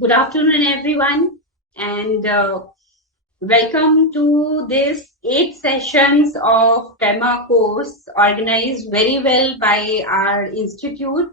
Good afternoon, everyone, and welcome to this 8 sessions of FEMA course organized very well by our institute.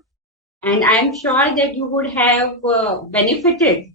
And I'm sure that you would have benefited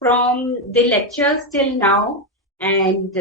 from the lectures till now. And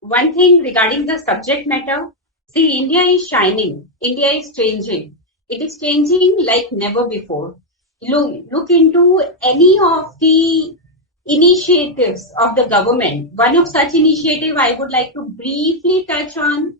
one thing regarding the subject matter, see, India is shining, India is changing. It is changing like never before. Look into any of the initiatives of the government. One of such initiative I would like to briefly touch on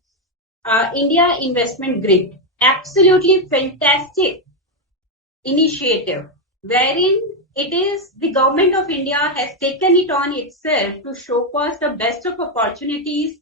India Investment Grid. Absolutely fantastic initiative wherein it is the government of India has taken it on itself to showcase the best of opportunities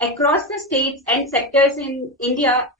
across the states and sectors in India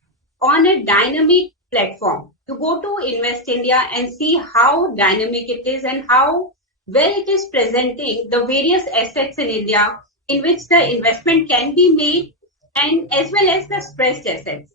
on a dynamic platform to go to Invest India and see how dynamic it is and how well it is presenting the various assets in India in which the investment can be made and as well as the stressed assets.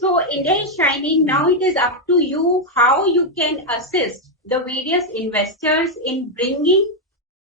So India is shining. Now it is up to you how you can assist the various investors in bringing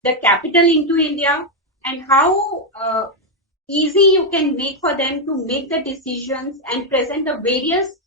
the capital into India and how easy you can make for them to make the decisions and present the various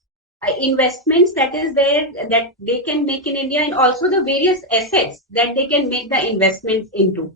investments that is there that they can make in India and also the various assets that they can make the investments into.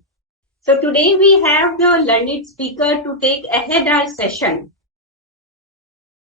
So today we have the learned speaker to take ahead our session.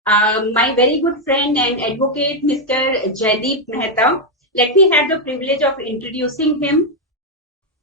My very good friend and advocate, Mr. Jaideep Mehta. Let me have the privilege of introducing him.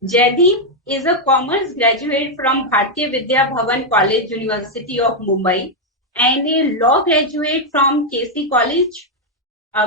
Jaideep is a commerce graduate from Bharatiya Vidya Bhavan College, University of Mumbai, and a law graduate from KC College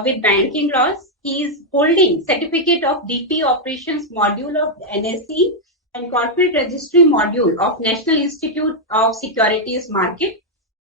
with banking laws. He is holding certificate of DP operations module of NSE and corporate registry module of National Institute of Securities Market,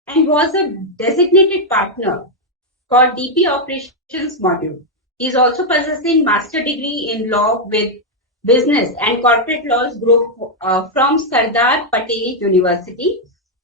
and was a designated partner for DP operations module. He is also possessing master degree in law with business and corporate laws group from Sardar Patel University.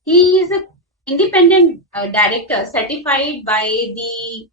He is an independent director certified by the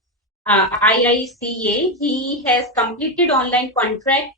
IICA. He has completed online contract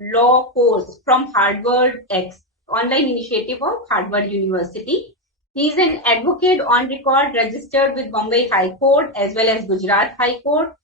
law course from Harvard X, online initiative of Harvard University. He is an advocate on record registered with Bombay High Court as well as Gujarat High Court.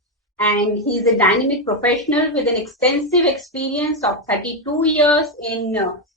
And he is a dynamic professional with an extensive experience of 32 years in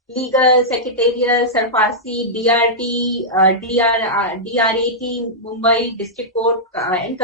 legal, secretarial, SARFASI, DRT, DRAT, Mumbai District Court and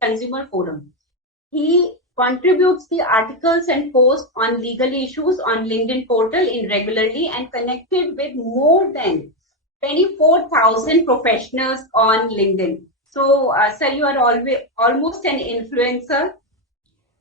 Consumer Forum. He contributes the articles and posts on legal issues on LinkedIn portal regularly and connected with more than 24,000 professionals on LinkedIn. So, sir, you are almost an influencer.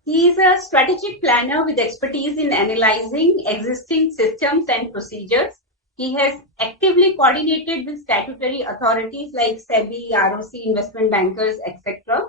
He is a strategic planner with expertise in analyzing existing systems and procedures. He has actively coordinated with statutory authorities like SEBI, ROC, investment bankers, etc.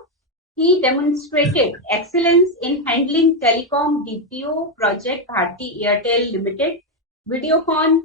He demonstrated excellence in handling telecom BPO project Bharti Airtel Limited, Videocon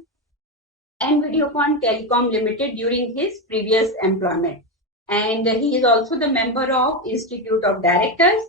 Telecom Limited during his previous employment. And he is also the member of Institute of Directors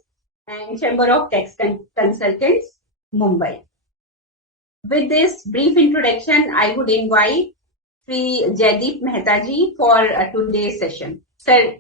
and Chamber of Tax Consultants, Mumbai. With this brief introduction, I would invite Sri Jaideep Mehta ji for today's session. Sir,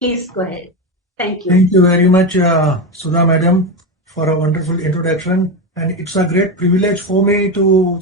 please go ahead. Thank you. Thank you very much, Sudha Madam, for a wonderful introduction. And it's a great privilege for me to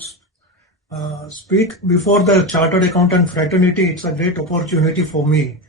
speak before the Chartered Accountant Fraternity. It's a great opportunity for me.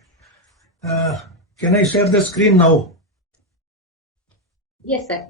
Can I share the screen now? Yes, sir.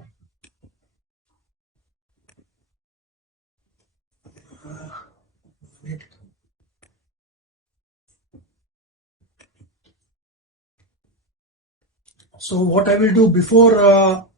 So what I will do before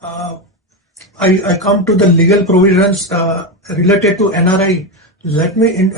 I come to the legal provisions related to NRI, let me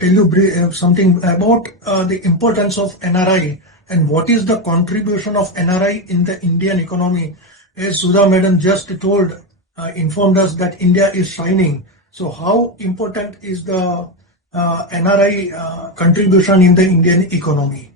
tell you something about the importance of NRI and what is the contribution of NRI in the Indian economy. As Sudha Madam just informed us that India is shining. So how important is the NRI contribution in the Indian economy?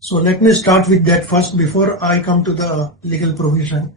So let me start with that first before I come to the legal provision.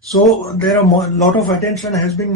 So there are a lot of attention has been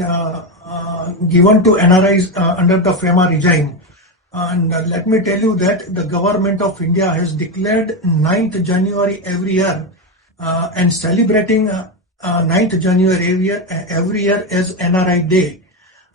given to NRIs under the FEMA regime. And let me tell you that the government of India has declared 9th January every year and celebrating 9th January every year as NRI Day.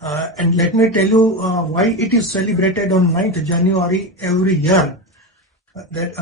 And let me tell you why it is celebrated on 9th January every year.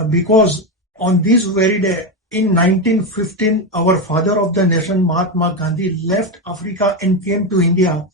Because on this very day, in 1915, our father of the nation, Mahatma Gandhi, left Africa and came to India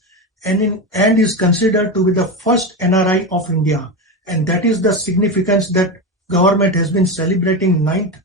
and is considered to be the first NRI of India. And that is the significance that government has been celebrating 9th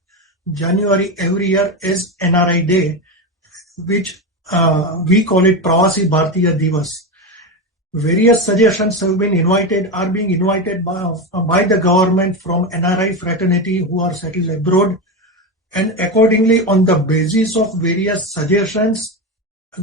January every year as NRI Day, which we call it Pravasi Bharatiya Divas. Various suggestions are being invited by the government from NRI fraternity who are settled abroad, and accordingly, on the basis of various suggestions,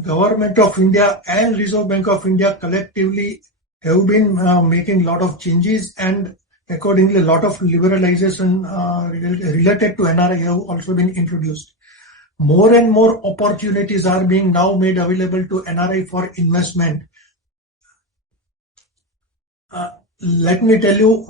Government of India and Reserve Bank of India collectively have been making a lot of changes, and accordingly, a lot of liberalization related to NRI have also been introduced. More and more opportunities are being now made available to NRI for investment. Let me tell you,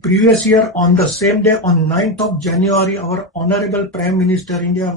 previous year on the same day, on 9th of January, our Honorable Prime Minister India,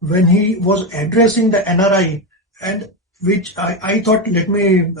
when he was addressing the NRI, and which I thought, let me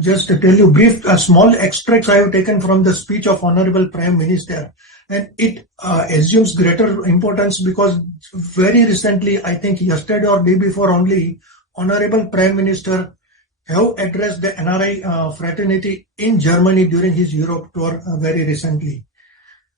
just tell you small extracts I have taken from the speech of Honorable Prime Minister, and it assumes greater importance because very recently, I think yesterday or day before only, Honorable Prime Minister have addressed the NRI fraternity in Germany during his Europe tour very recently.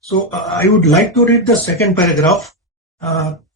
So I would like to read the second paragraph.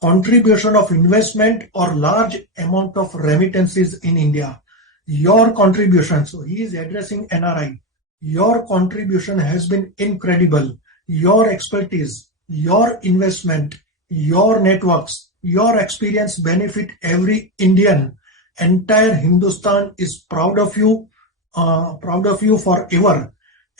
Contribution of investment or large amount of remittances in India. Your contribution, so he is addressing NRI. Your contribution has been incredible. Your expertise, your investment, your networks, your experience benefit every Indian. Entire Hindustan is proud of you forever,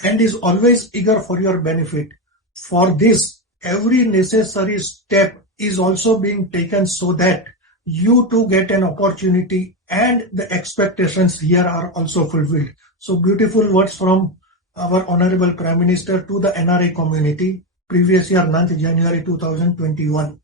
and is always eager for your benefit. For this, every necessary step is also being taken so that you too get an opportunity and the expectations here are also fulfilled. So beautiful words from our Honorable Prime Minister to the NRI community, previous year 9th January 2021.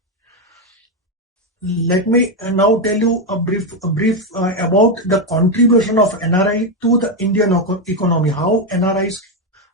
Let me now tell you a brief about the contribution of NRI to the Indian economy, how NRIs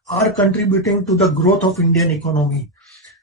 are contributing to the growth of Indian economy.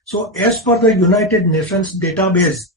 So as per the United Nations database,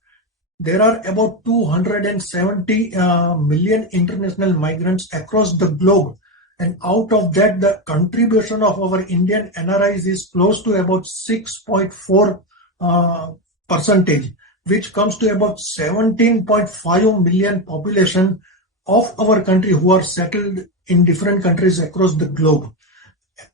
there are about 270 million international migrants across the globe. And out of that, the contribution of our Indian NRIs is close to about 6.4 percentage, which comes to about 17.5 million population of our country who are settled in different countries across the globe.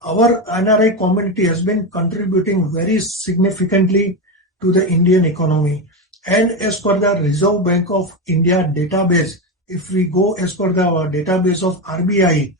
Our NRI community has been contributing very significantly to the Indian economy. And as per the Reserve Bank of India database, if we go as per the database of RBI,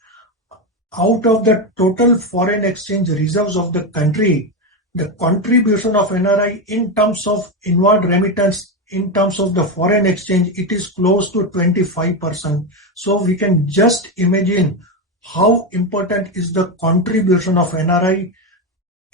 out of the total foreign exchange reserves of the country, the contribution of NRI in terms of inward remittance, in terms of the foreign exchange, it is close to 25%. So we can just imagine how important is the contribution of NRI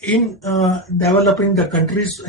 in developing the country's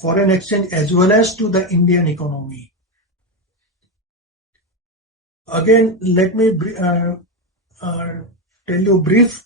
foreign exchange as well as to the Indian economy. Again, let me tell you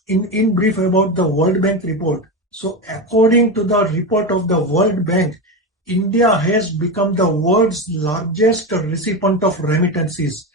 in brief about the World Bank report. So according to the report of the World Bank, India has become the world's largest recipient of remittances.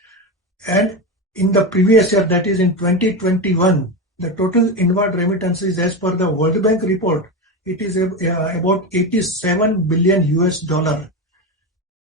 And in the previous year, that is in 2021, the total inward remittances as per the World Bank report, it is about 87 billion US dollar.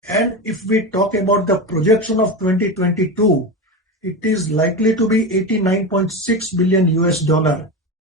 And if we talk about the projection of 2022, it is likely to be 89.6 billion US dollar.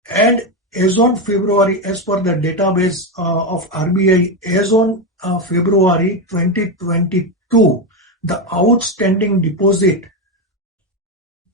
And as on February, as per the database of RBI, as on February 2022, the outstanding deposit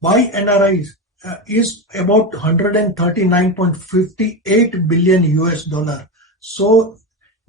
by NRIs is about 139.58 billion US dollar. So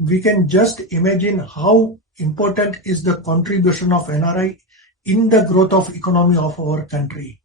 we can just imagine how important is the contribution of NRI in the growth of economy of our country.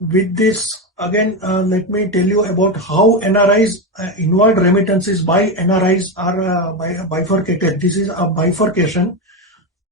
With this, again, let me tell you about how NRIs, inward remittances by NRIs are bifurcated. This is a bifurcation.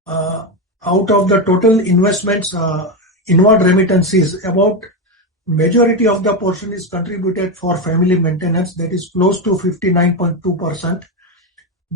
Out of the total investments, inward remittances, about majority of the portion is contributed for family maintenance, that is close to 59.2%.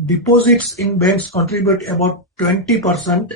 Deposits in banks contribute about 20%.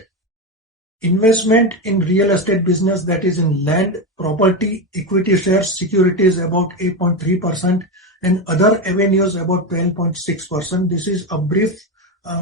Investment in real estate business, that is in land, property, equity shares, securities, about 8.3%, and other avenues about 12.6%. This is a brief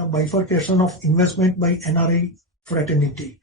bifurcation of investment by NRI fraternity.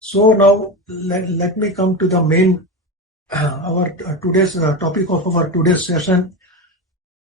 So now let me come to the main today's topic of our today's session: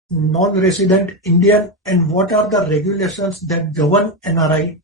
non-resident Indian and what are the regulations that govern NRI.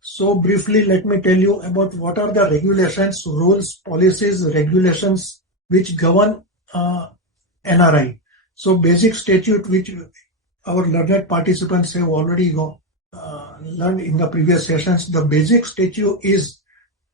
So briefly, let me tell you about what are the regulations, rules, policies, regulations which govern NRI. So basic statute, which our learned participants have already learned in the previous sessions. The basic statute is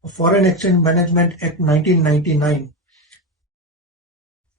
Foreign Exchange Management Act 1999.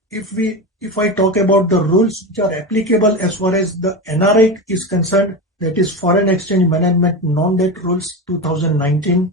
If I talk about the rules which are applicable as far as the NRI is concerned, that is Foreign Exchange Management Non-Debt Rules 2019,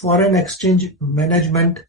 Foreign Exchange Management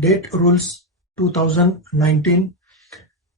Debt Rules 2019.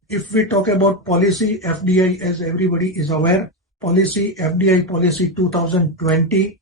If we talk about policy, FDI, as everybody is aware, policy, FDI policy 2020.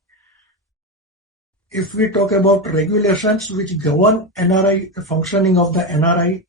If we talk about regulations which govern NRI, the functioning of the NRI,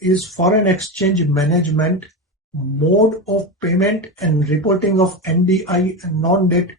is Foreign Exchange Management, Mode of Payment and Reporting of NDI and Non-Debt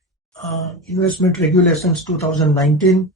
Investment Regulations 2019,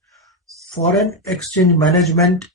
Foreign Exchange Management,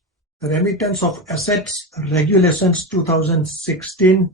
Remittance of Assets Regulations 2016,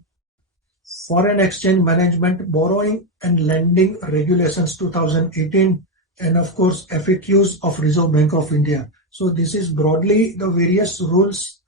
Foreign Exchange Management, Borrowing and Lending Regulations 2018, and of course FAQs of Reserve Bank of India. So this is broadly the various rules,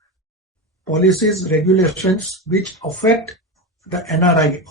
policies, regulations which affect the NRI,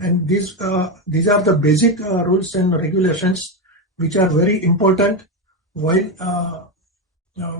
and these are the basic rules and regulations which are very important while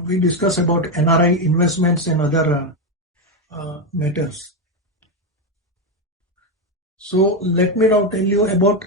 we discuss about NRI investments and other matters. So let me now tell you about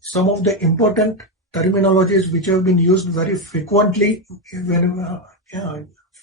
some of the important terminologies which have been used very frequently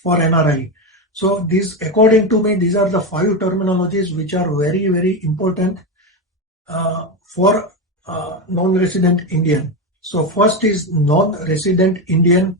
for NRI. So these, according to me, these are the 5 terminologies which are very, very important for non-resident Indian. So first is non-resident Indian.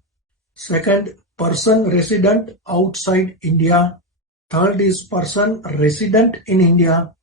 Second, person resident outside India. Third is person resident in India,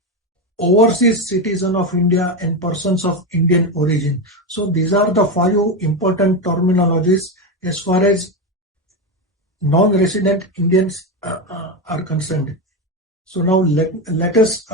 overseas citizen of India, and persons of Indian origin. So these are the 5 important terminologies as far as non-resident Indians are concerned. So now let us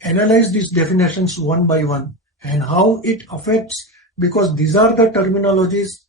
analyze these definitions one by one and how it affects, because these are the terminologies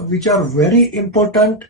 which are very important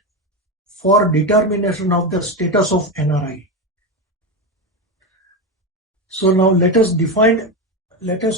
for determination of the status of NRI. So now let us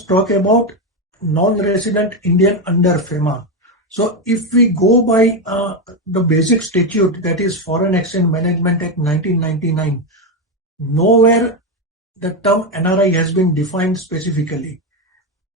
talk about non-resident Indian under FEMA. So if we go by the basic statute, that is Foreign Exchange Management Act 1999, nowhere the term NRI has been defined specifically.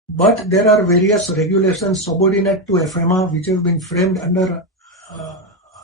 But there are various regulations subordinate to FEMA which have been framed under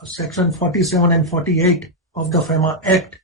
Section 47 and 48 of the FEMA Act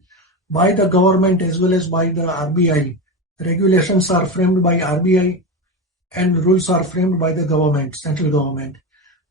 by the government as well as by the RBI. Regulations are framed by RBI and rules are framed by the government, central government.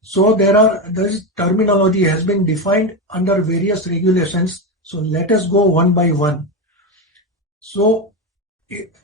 So this terminology has been defined under various regulations. So let us go one by one. So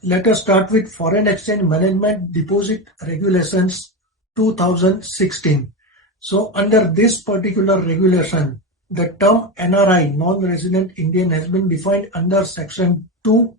let us start with Foreign Exchange Management Deposit Regulations 2016. So under this particular regulation, the term NRI, non-resident Indian, has been defined under Section 2,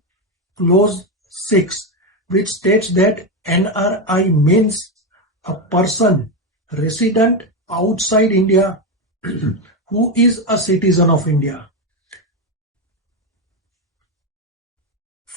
Clause 6, which states that NRI means a person resident outside India who is a citizen of India.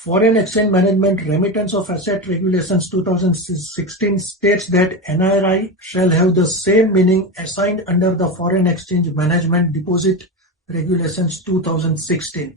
Foreign Exchange Management Remittance of Asset Regulations 2016 states that NRI shall have the same meaning assigned under the Foreign Exchange Management Deposit Regulations 2016.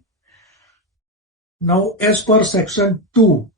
Now, as per Section 2,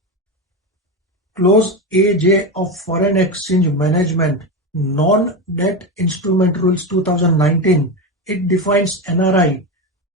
Clause AJ of Foreign Exchange Management Non-Debt Instrument Rules 2019, it defines NRI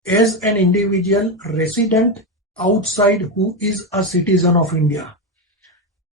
as an individual resident outside who is a citizen of India.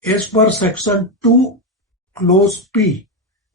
As per Section 2, Clause P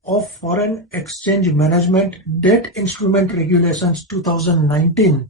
of Foreign Exchange Management Debt Instrument Regulations 2019,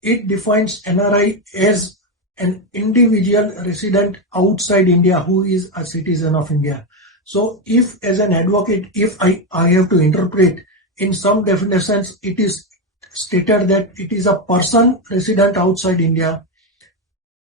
it defines NRI as an individual resident outside India who is a citizen of India. So if as an advocate, if I have to interpret, in some definitions it is stated that it is a person resident outside India,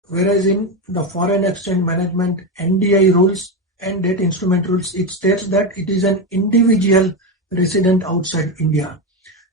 whereas in the Foreign Exchange Management NDI rules and debt instrument rules, it states that it is an individual resident outside India.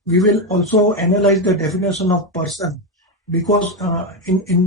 We will also analyze the definition of person because in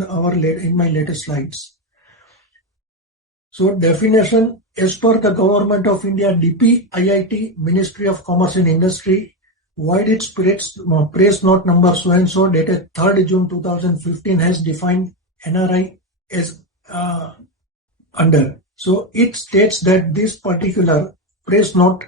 my later slides. So definition as per the Government of India, DPIIT, Ministry of Commerce and Industry, void its press note number so and so dated 3rd June 2015 has defined NRI as under. So it states that this particular press note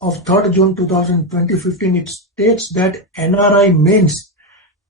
of 3rd June 2015, it states that NRI means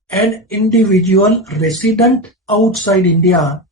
an individual resident outside India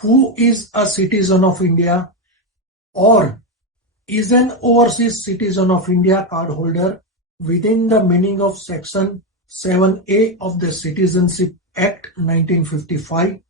who is a citizen of India or is an overseas citizen of India cardholder within the meaning of Section 7A of the Citizenship Act 1955.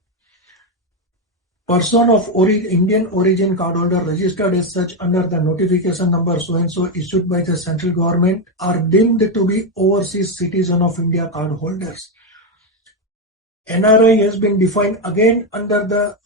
Person of Indian origin cardholder registered as such under the notification number so and so issued by the central government are deemed to be overseas citizen of India cardholders. NRI has been defined again under the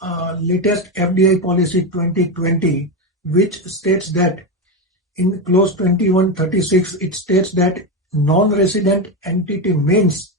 latest FDI policy 2020, which states that in clause 2136, it states that non-resident entity means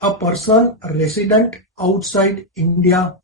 a person resident outside India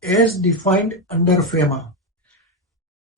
as defined under FEMA.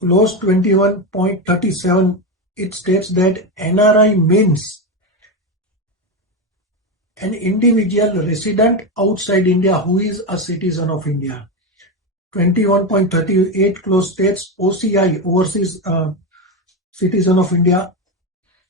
Clause 21.37, it states that NRI means an individual resident outside India who is a citizen of India. 21.38 clause states OCI, overseas citizen of India,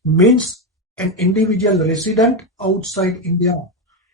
means an individual resident outside India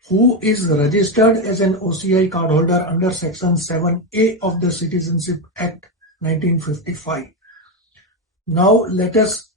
who is registered as an OCI cardholder under Section 7A of the Citizenship Act 1955. Now let us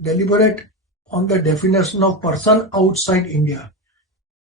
deliberate on the definition of person outside India.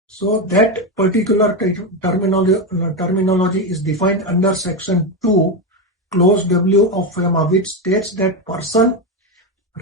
So that particular terminology is defined under Section 2, Clause W of FEMA, which states that person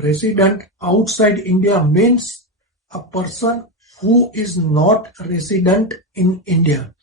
resident outside India means a person who is not resident in India.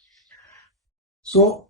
So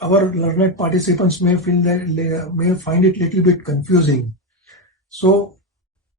our learned participants may find it little bit confusing. So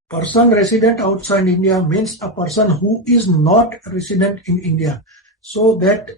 person resident outside India means a person who is not resident in India. So that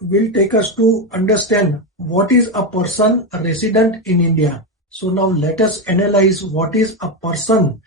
will take us to understand what is a person resident in India. So now let us analyze what is a person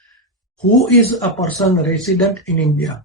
who is a person resident in India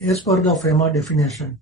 as per the FEMA definition.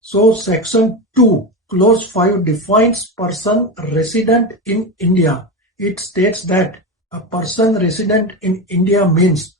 So Section 2, Clause 5 defines person resident in India. It states that a person resident in India means.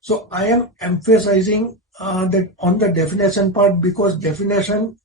So I am emphasizing that on the definition part because definition,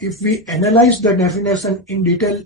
if we analyze the definition in detail,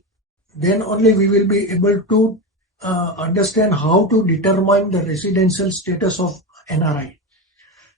then only we will be able to understand how to determine the residential status of NRI.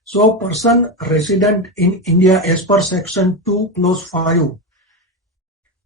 So person resident in India as per Section 2, Clause 5,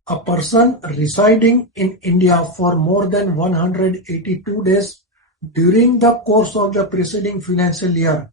a person residing in India for more than 182 days during the course of the preceding financial year,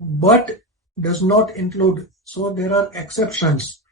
but does not include, so there are exceptions.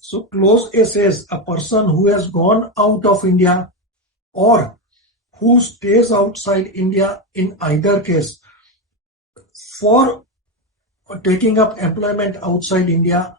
So Clause A says a person who has gone out of India or who stays outside India in either case for taking up employment outside India,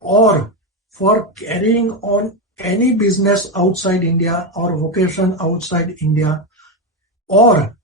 or for carrying on any business outside India or vocation outside India, or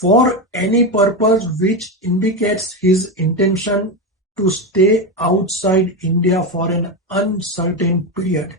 for any purpose which indicates his intention to stay outside India for an uncertain period.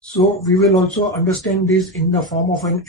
So we will also understand this in the form of an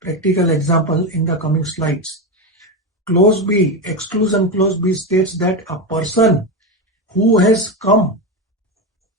practical example in the coming slides. Clause B, exclusion clause B states that a person who has come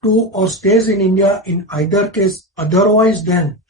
to or stays in India in either case otherwise than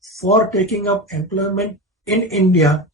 for taking up employment in India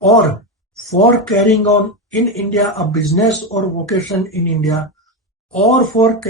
or for carrying on in India a business or vocation in India, or for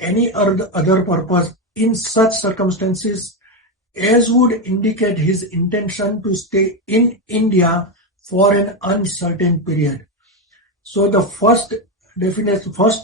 any other purpose in such circumstances as would indicate his intention to stay in India for an uncertain period. So the first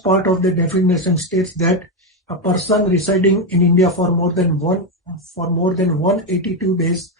part of the definition states that a person residing in India for more than 182 days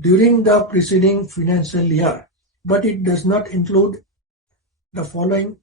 during the preceding financial year, but it does not include the following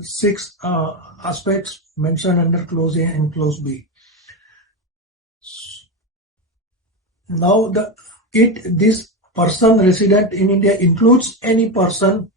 6 aspects mentioned under clause A and clause B. Now this person resident in India includes any person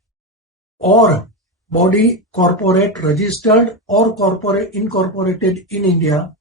or body corporate registered or corporate incorporated in India,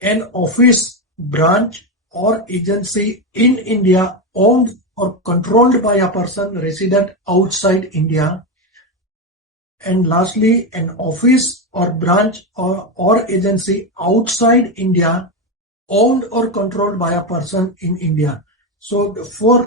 an office, branch or agency in India owned or controlled by a person resident outside India, and lastly an office or branch or agency outside India owned or controlled by a person in India. So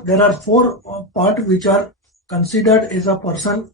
there are 4 parts which are considered as a person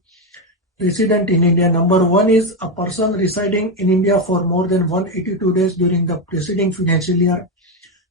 resident in India. Number 1 is a person residing in India for more than 182 days during the preceding financial year.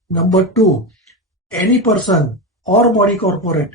Number 2, any person or body corporate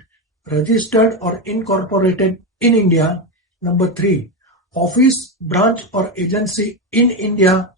registered or incorporated in India. Number 3, office, branch or agency in India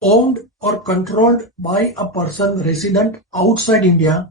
owned or controlled by a person resident outside India.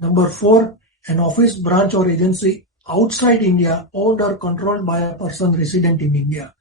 Number 4, an office, branch or agency outside India owned or controlled by a person resident in India.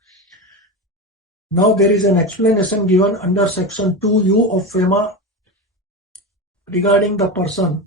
Now there is an explanation given under section 2U of FEMA regarding the person,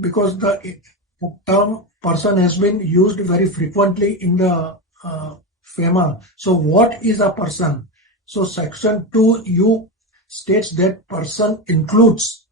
because the term person has been used very frequently in the FEMA. So what is a person? So section 2U states that person includes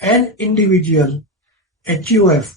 an individual, HUF,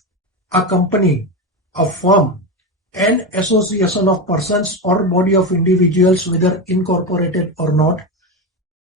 a company, a firm, an association of persons or body of individuals, whether incorporated or not,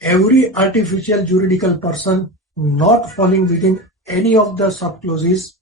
every artificial juridical person not falling within any of the subclauses,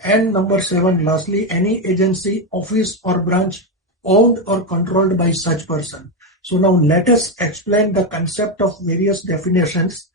and number 7, lastly, any agency, office or branch owned or controlled by such person. So now let us explain the concept of various definitions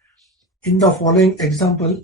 in the following example.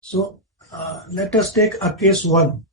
So let us take a case 1.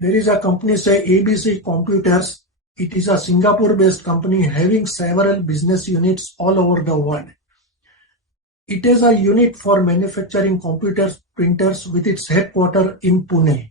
There is a company, say ABC Computers. It is a Singapore-based company having several business units all over the world. It is a unit for manufacturing computers, printers with its headquarters in Pune.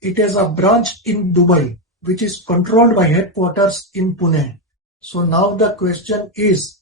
It has a branch in Dubai, which is controlled by headquarters in Pune. So now the question is,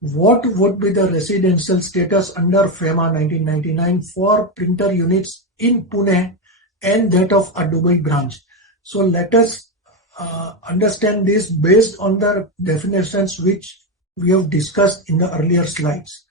what would be the residential status under FEMA 1999 for printer units in Pune and that of a Dubai branch? So let us understand this based on the definitions which we have discussed in the earlier slides.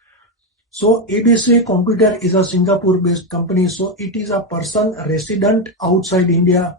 So ABC Computer is a Singapore-based company, so it is a person resident outside India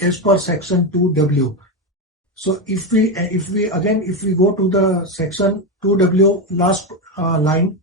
as per section 2W. So if we go to the section 2W last line,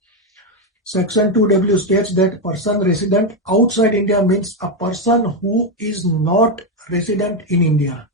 section 2W states that person resident outside India means a person who is not resident in India.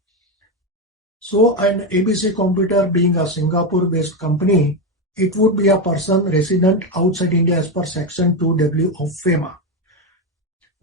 So an ABC Computer being a Singapore-based company, it would be a person resident outside India as per section 2W of FEMA.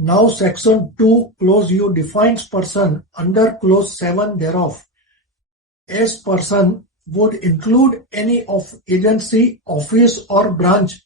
Now section 2 clause U defines person under clause 7 thereof as person would include any of agency, office or branch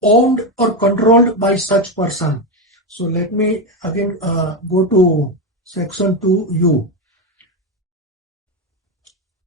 owned or controlled by such person. So let me again go to section 2U.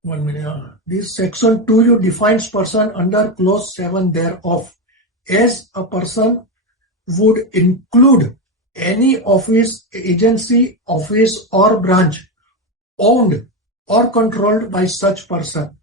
1 minute. This section 2 defines person under clause 7 thereof as a person would include any office, agency, office or branch owned or controlled by such person.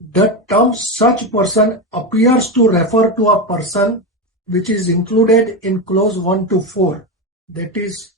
The term such person appears to refer to a person which is included in clause 1 to 4. That is,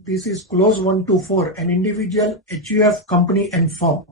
this is clause 1 to 4, an individual, HUF, company and firm.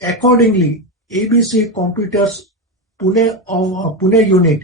Accordingly, ABC Computers Pune unit,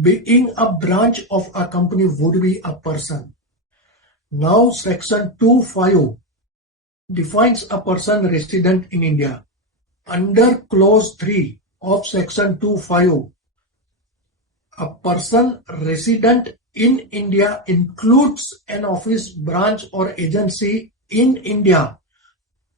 being a branch of a company, would be a person. Now section 2(5) defines a person resident in India. Under clause 3 of section 2(5), a person resident in India includes an office, branch or agency in India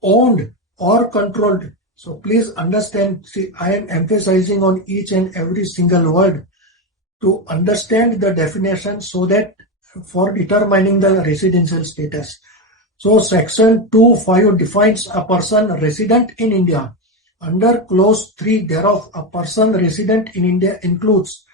owned or controlled. So please understand, see, I am emphasizing on each and every single word to understand the definition so that for determining the residential status. So section 2(5) defines a person resident in India. Under clause 3 thereof, a person resident in India includes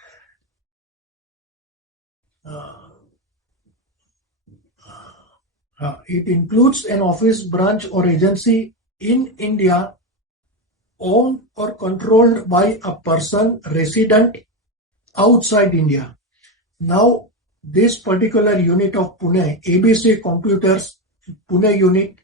it includes an office, branch or agency in India owned or controlled by a person resident outside India. Now, this particular unit of Pune, ABC Computers Pune unit,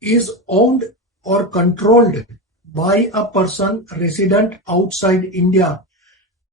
is owned or controlled by a person resident outside India,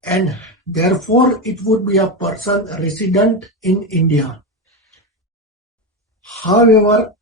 and therefore it would be a person resident in India. However,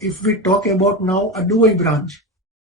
if we talk about now a Dubai branch,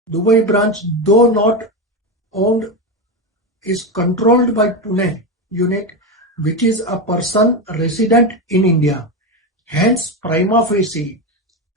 though not owned, is controlled by Pune unit, which is a person resident in India. Hence, prima facie,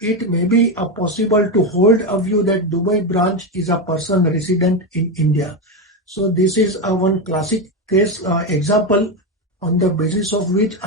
it may be possible to hold a view that Dubai branch is a person resident in India. So this is a one classic case example on the basis of which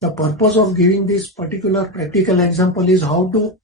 the purpose of giving this particular practical example is how to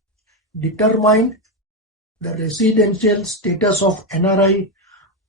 determine the residential status of NRI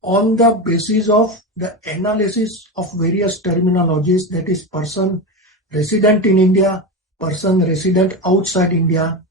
on the basis of the analysis of various terminologies, that is person resident in India, person resident outside India,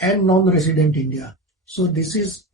and non-resident India. So this is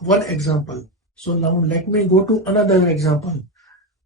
one example. So now let me go to another example.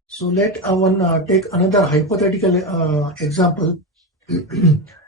So let take another hypothetical example.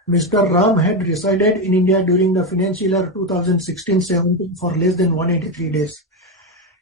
Mr. Ram had resided in India during the financial year 2016-17 for less than 183 days.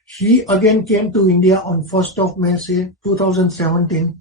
He again came to India on 1st of May 2017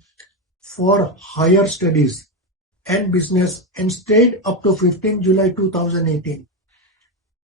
for higher studies and business and stayed up to 15 July 2018.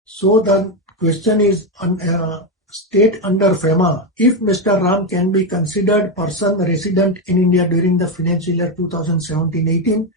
So the question is, state under FEMA, if Mr. Ram can be considered person resident in India during the financial year 2017-18,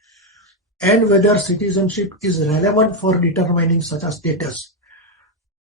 and whether citizenship is relevant for determining such a status.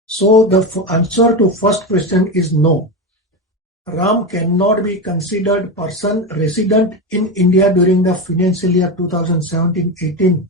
So the answer to first question is no. Ram cannot be considered person resident in India during the financial year 2017-18,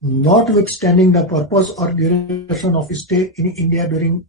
notwithstanding the purpose or duration of his stay in India during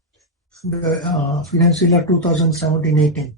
the financial year 2017-18.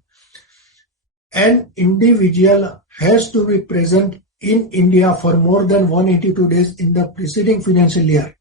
An individual has to be present in India for more than 182 days in the preceding financial year.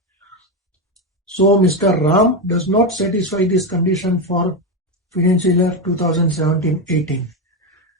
So Mr. Ram does not satisfy this condition for financial year 2017-18.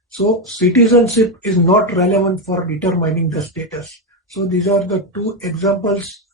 So citizenship is not relevant for determining the status. So these are the two examples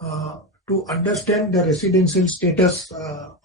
to understand the residential status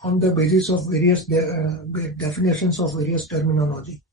on the basis of various definitions of various terminology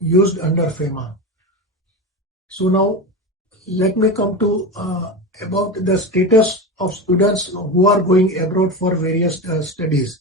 used under FEMA. So now let me come to about the status of students who are going abroad for various studies.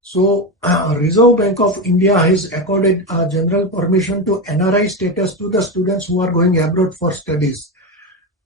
So Reserve Bank of India has accorded general permission to NRI status to the students who are going abroad for studies.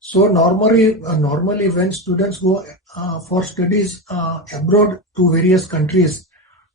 So normally when students go for studies abroad to various countries,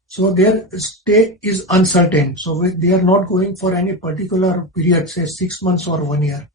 so their stay is uncertain. So they are not going for any particular period, say 6 months or 1 year.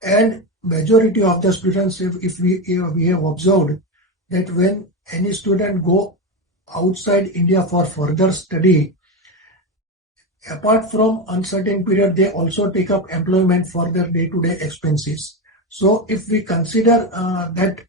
And majority of the students, if we have observed, that when any student go outside India for further study, apart from uncertain period, they also take up employment for their day-to-day expenses. So if we consider that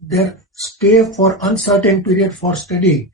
their stay for uncertain period for study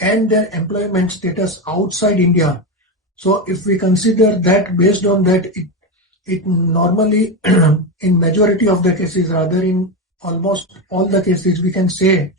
and their employment status outside India, so if we consider that, based on that, it normally in majority of the cases, rather in almost all the cases, we can say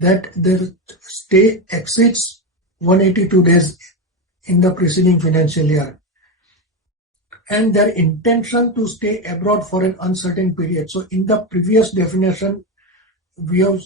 that their stay exceeds 182 days in the preceding financial year, and their intention to stay abroad for an uncertain period. So in the previous definition, we have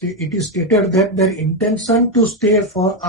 it is stated that their intention to stay for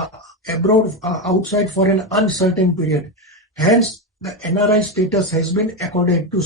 abroad outside for an uncertain period. Hence, the NRI status has been accorded to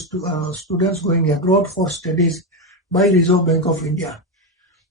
students going abroad for studies by Reserve Bank of India.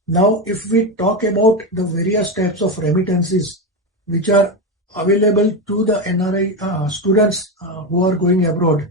Now, if we talk about the various types of remittances which are available to the NRI students who are going abroad,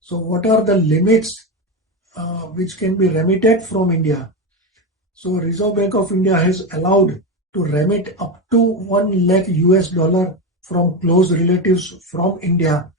so what are the limits which can be remitted from India? So Reserve Bank of India has allowed to remit up to 1 lakh US dollar from close relatives from India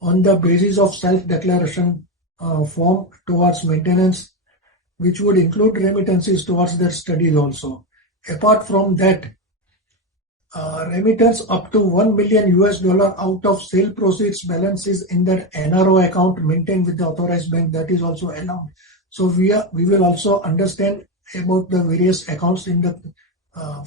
on the basis of self-declaration form towards maintenance, which would include remittances towards their studies also. Apart from that, remittance up to 1 million US dollar out of sale proceeds balances in their NRO account maintained with the authorized bank, that is also allowed. So we will also understand about the various accounts in the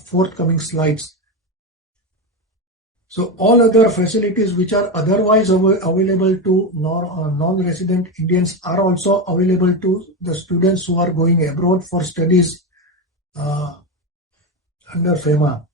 forthcoming slides. So all other facilities which are otherwise available to non-resident Indians are also available to the students who are going abroad for studies under FEMA.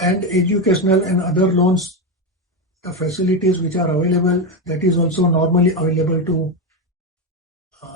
And educational and other loans, the facilities which are available, that is also normally available to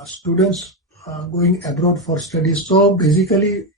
students going abroad for studies. So basically,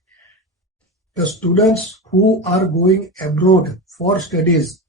the students who are going abroad for studies,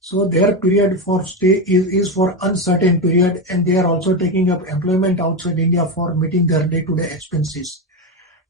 so their period for stay is for uncertain period, and they are also taking up employment outside India for meeting their day-to-day expenses.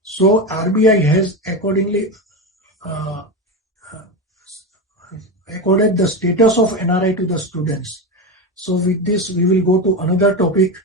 So RBI has accordingly accorded the status of NRI to the students. So with this, we will go to another topic,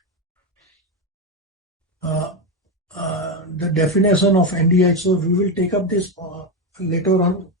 the definition of NDI. So we will take up this later on.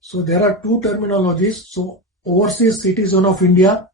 So there are two terminologies. So overseas citizen of India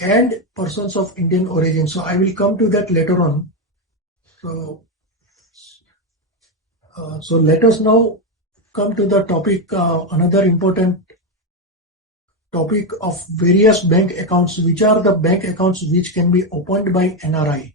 and persons of Indian origin. So I will come to that later on. So let us now come to the topic, another important topic of various bank accounts, which are the bank accounts which can be opened by NRI.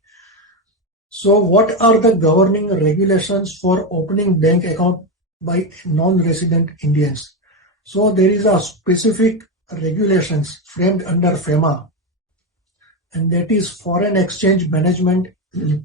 So what are the governing regulations for opening bank account by non-resident Indians? So there is a specific regulations framed under FEMA, and that is Foreign Exchange Management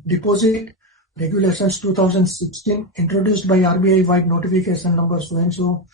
Deposit Regulations 2016, introduced by RBI by notification number so and so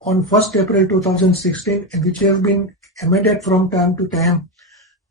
on 1st April 2016, which have been amended from time to time.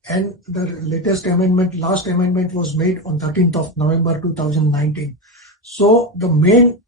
And the latest amendment, last amendment was made on 13th of November 2019. So the main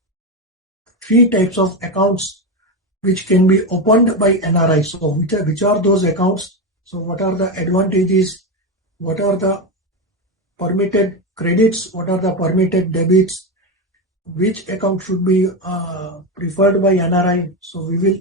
three types of accounts which can be opened by NRI. So which are those accounts? So what are the advantages? What are the permitted credits? What are the permitted debits? Which account should be preferred by NRI? So we will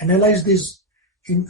analyze this in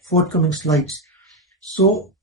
forthcoming slides. So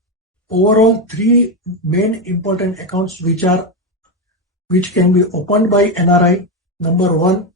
overall, three main important accounts which can be opened by NRI. Number one,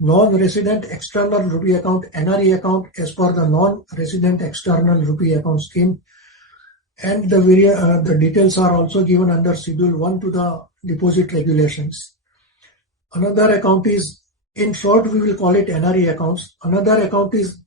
non-resident external rupee account, NRE account, as per the non-resident external rupee account scheme. And the details are also given under Schedule 1 to the deposit regulations. Another account is, in short, we will call it NRE accounts. Another account is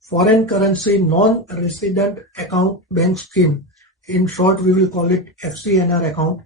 Foreign Currency Non-Resident Account Bank Scheme. In short, we will call it FCNR account.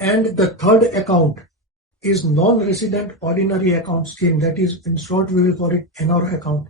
And the third account is Non-Resident Ordinary Account Scheme. That is, in short, we will call it NRO account.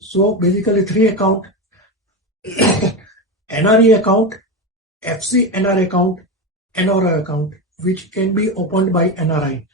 So basically, three accounts: NRE account, FCNR account, NRO account, which can be opened by NRI.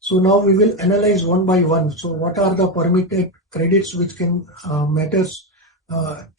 So now we will analyze one by one. So what are the permitted credits which can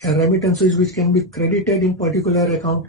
remittances which can be credited in particular account?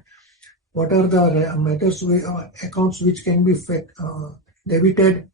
What are the accounts which can be debited?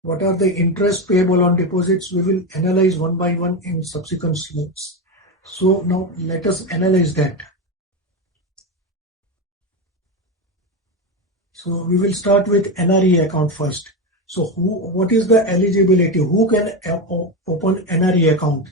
What are the interest payable on deposits? We will analyze one by one in subsequent slides. So now let us analyze that. So we will start with NRE account first. So what is the eligibility? Who can open NRE account?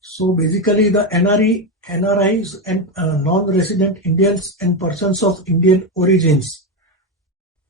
So basically the NRIs and non-resident Indians and persons of Indian origins,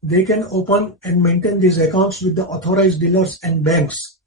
they can open and maintain these accounts with the authorized dealers and banks,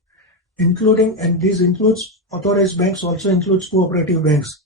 including, and this includes authorized banks, also includes cooperative banks.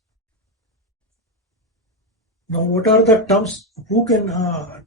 Now, what are the terms?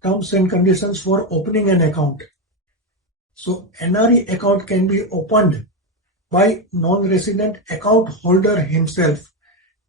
Terms and conditions for opening an account? So, NRE account can be opened by non-resident account holder himself.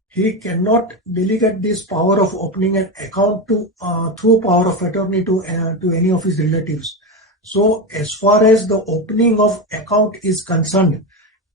He cannot delegate this power of opening an account to through power of attorney to any of his relatives. So, as far as the opening of account is concerned,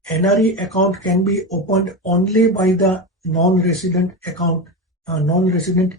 NRE account can be opened only by the non-resident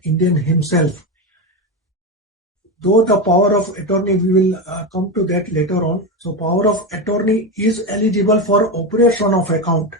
Indian himself. Though the power of attorney, we will come to that later on. So power of attorney is eligible for operation of account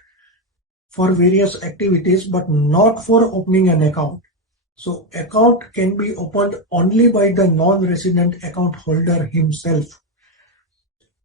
for various activities, but not for opening an account. So account can be opened only by the non-resident account holder himself.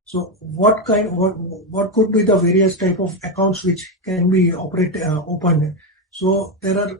So what could be the various type of accounts which can be opened? So there are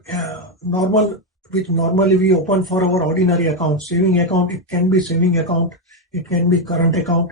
which normally we open for our ordinary account. Saving account, it can be saving account, it can be current account,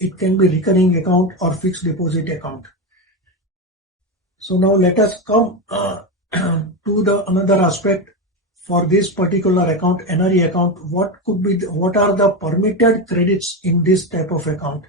it can be recurring account or fixed deposit account. So now let us come to the another aspect for this particular account, NRE account. What are the permitted credits in this type of account?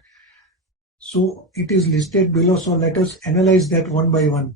So it is listed below. So let us analyze that one by one.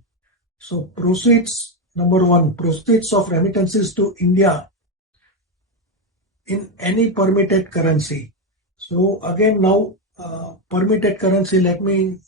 So proceeds. Number one, proceeds of remittances to India in any permitted currency. So again now, permitted currency, let me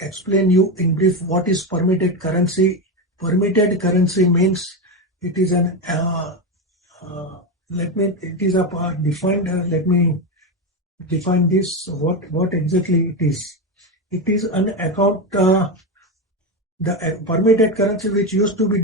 explain you in brief what is permitted currency. Permitted currency means it is an, let me define this, what exactly it is. It is an account, the permitted currency which used to be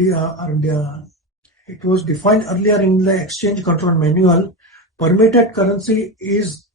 it was defined earlier in the exchange control manual. Permitted currency is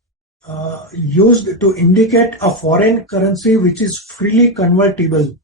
used to indicate a foreign currency which is freely convertible.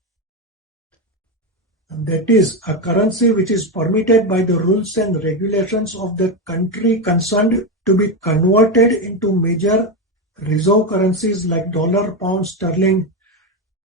That is a currency which is permitted by the rules and regulations of the country concerned to be converted into major reserve currencies like dollar, pound, sterling,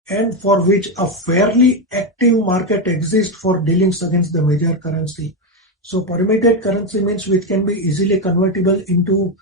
and for which a fairly active market exists for dealings against the major currency. So permitted currency means which can be easily convertible into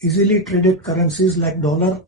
easily traded currencies like dollar,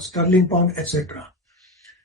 sterling, pound, etc.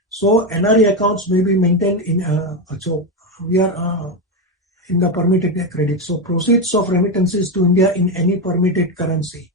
So NRE accounts may be maintained in, so we are in the permitted credit. So proceeds of remittances to India in any permitted currency.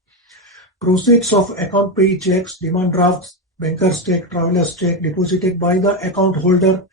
Proceeds of account pay checks, demand drafts, banker's check, traveler's check deposited by the account holder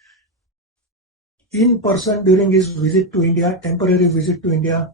in person during his visit to India, temporary visit to India.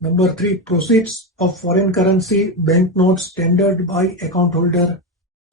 Number three, proceeds of foreign currency banknotes tendered by account holder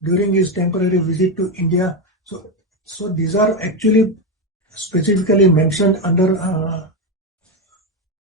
during his temporary visit to India. So these are actually specifically mentioned under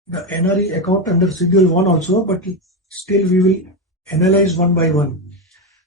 the NRE account under Schedule 1 also, but still we will analyze one by one.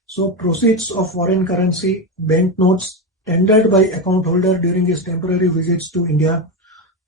So proceeds of foreign currency banknotes tendered by account holder during his temporary visits to India.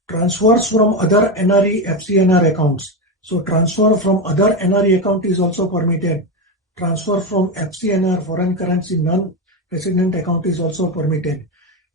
Transfers from other NRE FCNR accounts. So transfer from other NRE account is also permitted. Transfer from FCNR foreign currency non-resident account is also permitted.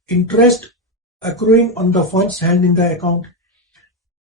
Interest accruing on the funds held in the account.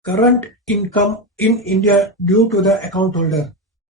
Current income in India due to the account holder,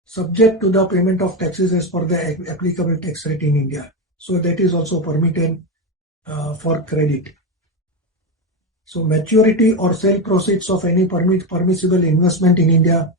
subject to the payment of taxes as per the applicable tax rate in India. So that is also permitted for credit. So maturity or sale proceeds of any permissible investment in India,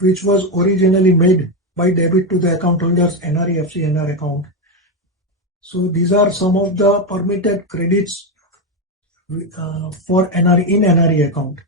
which was originally made by debit to the account holder's NRE FCNR account. So these are some of the permitted credits for NRE in NRE account.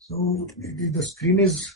So the screen is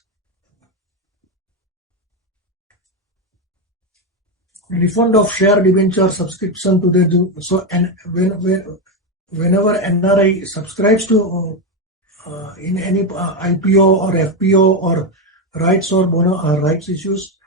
refund of share debenture subscription to the and whenever NRI subscribes to in any IPO or FPO or rights or rights issues.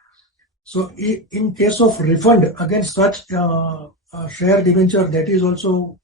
So in case of refund against such share debenture, that is also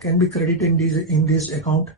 can be credited in this account.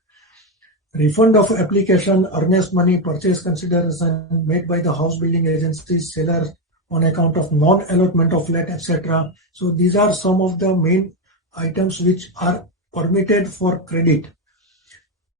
Refund of application, earnest money, purchase consideration made by the house building agencies, seller on account of non-allotment of flat, etc. So these are some of the main items which are permitted for credit.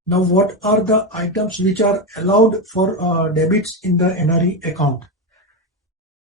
Now, what are the items which are allowed for debits in the NRE account?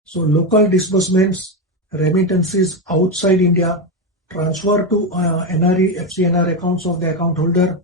So local disbursements, remittances outside India, transfer to NRE FCNR accounts of the account holder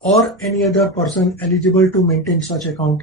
or any other person eligible to maintain such account,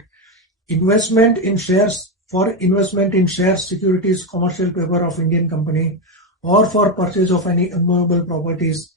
investment in shares, for investment in shares, securities, commercial paper of Indian company, or for purchase of any immovable properties,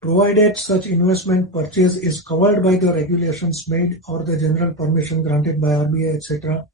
provided such investment purchase is covered by the regulations made or the general permission granted by RBI, etc.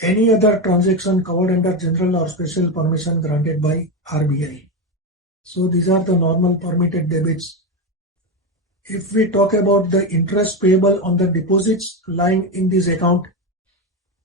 Any other transaction covered under general or special permission granted by RBI. So these are the normal permitted debits. If we talk about the interest payable on the deposits lying in this account,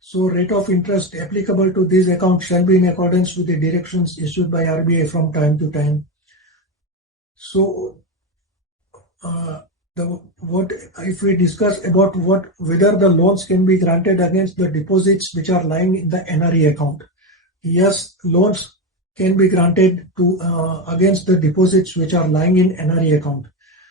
so rate of interest applicable to this account shall be in accordance with the directions issued by RBI from time to time. So if we discuss about whether the loans can be granted against the deposits which are lying in the NRE account, yes, loans can be granted to against the deposits which are lying in NRE account.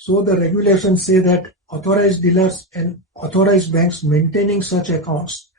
So the regulations say that authorized dealers and authorized banks maintaining such accounts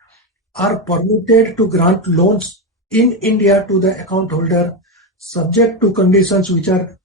are permitted to grant loans in India to the account holder subject to conditions which are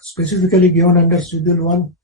specifically given under Schedule 1.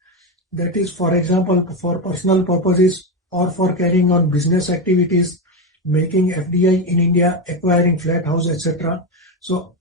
That is, for example, for personal purposes or for carrying on business activities, making FDI in India, acquiring flat house, etc. So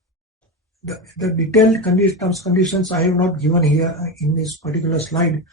the detailed terms conditions I have not given here in this particular slide,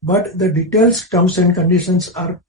but the detailed terms and conditions are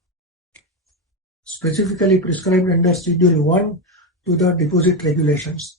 specifically prescribed under Schedule 1 to the deposit regulations.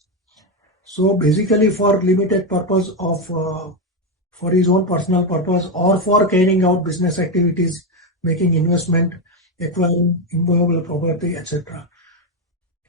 So basically for limited purpose of for his own personal purpose or for carrying out business activities, making investment, acquiring immovable property, etc.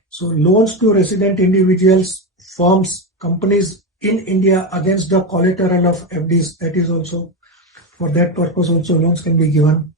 So loans to resident individuals, firms, companies in India against the collateral of FDs, that is also for that purpose also loans can be given.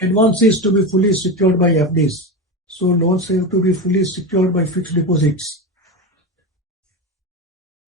Advances to be fully secured by FDs. So loans have to be fully secured by fixed deposits.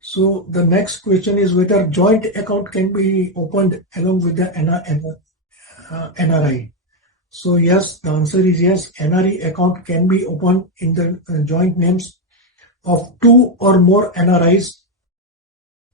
So the next question is whether joint account can be opened along with the NRI. So yes, the answer is yes. NRE account can be opened in the joint names of 2 or more NRIs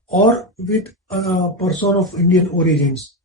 or with a person of Indian origins.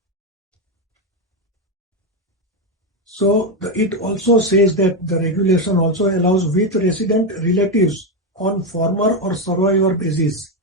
So it also says that the regulation also allows with resident relatives on former or survivor basis.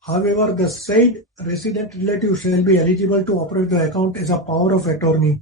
However, the said resident relative shall be eligible to operate the account as a power of attorney.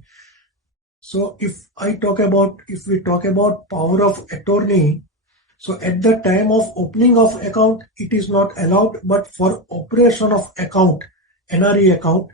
So if we talk about power of attorney, so at the time of opening of account, it is not allowed, but for operation of account, NRE account,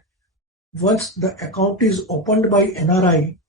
once the account is opened by NRI,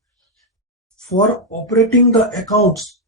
for operating the accounts,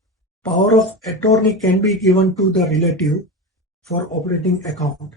power of attorney can be given to the relative for operating account.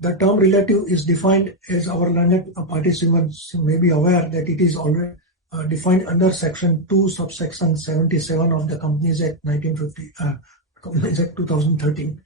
The term relative is defined, as our learned participants may be aware, that it is already defined under Section 2, subsection 77 of the Companies Act 2013.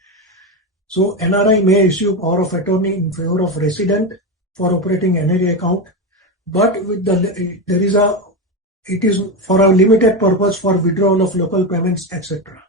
So NRI may issue power of attorney in favor of resident for operating NRE account, but with it is for a limited purpose for withdrawal of local payments, etc.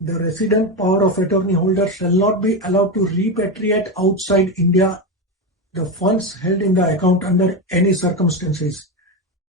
The resident power of attorney holder shall not be allowed to repatriate outside India the funds held in the account under any circumstances.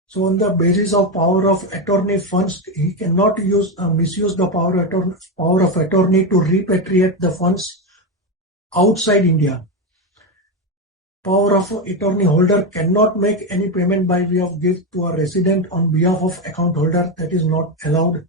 So on the basis of power of attorney funds, he cannot misuse the power of attorney to repatriate the funds outside India. Power of attorney holder cannot make any payment by way of gift to a resident on behalf of account holder. That is not allowed.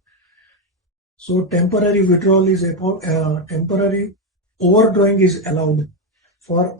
So temporary withdrawal is temporary overdrawing is allowed for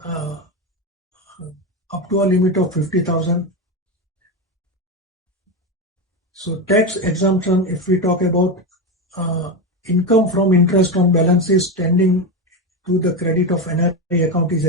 up to a limit of 50,000. So tax exemption, if we talk about income from interest on balances standing to the credit of NRE account is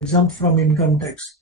exempt from income tax.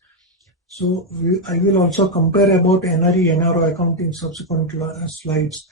So I will also compare about NRE NRO account in subsequent slides.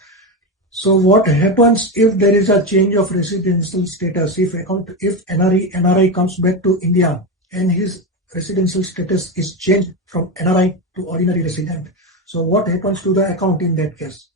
So what happens if there is a change of residential status? If NRI comes back to India and his residential status is changed from NRI to ordinary resident. So what happens to the account in that case?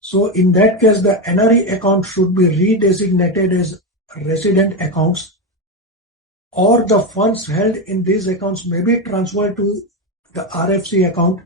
So in that case, the NRE account should be redesignated as resident accounts, or the funds held in these accounts may be transferred to the RFC account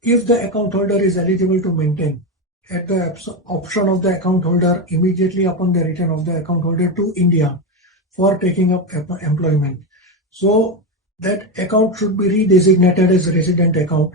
if the account holder is eligible to maintain at the option of the account holder immediately upon the return of the account holder to India for taking up employment. So that account should be redesignated as resident account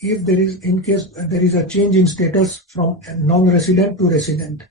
if there is, in case there is a change in status from non-resident to resident.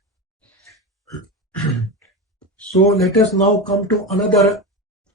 So let us now come to another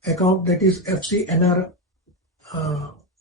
account, that is FCNR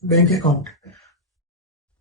bank account.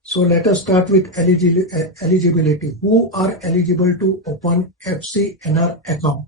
So let us start with eligibility. Who are eligible to open FCNR account?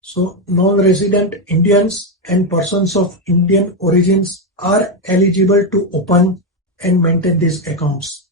So non-resident Indians and persons of Indian origins are eligible to open and maintain these accounts.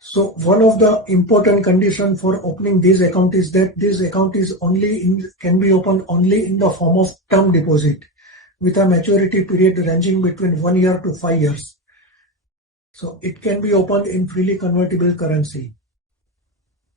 So one of the important conditions for opening this account is that this account is can be opened only in the form of term deposit, with a maturity period ranging between 1 year to 5 years. So it can be opened in freely convertible currency.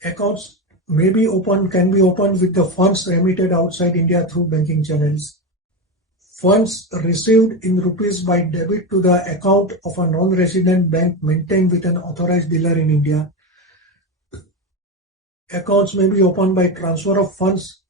Accounts can be opened with the funds remitted outside India through banking channels. Funds received in rupees by debit to the account of a non-resident bank maintained with an authorized dealer in India. Accounts may be opened by transfer of funds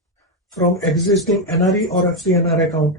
from existing NRE or FCNR account.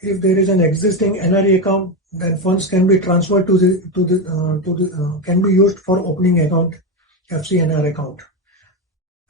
If there is an existing NRE account, then funds can be transferred can be used for opening account FCNR account.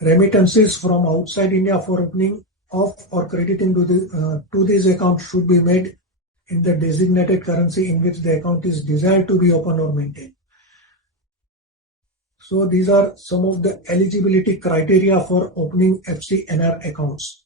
Remittances from outside India for opening of or crediting to this account should be made in the designated currency in which the account is desired to be opened or maintained. So these are some of the eligibility criteria for opening FCNR accounts.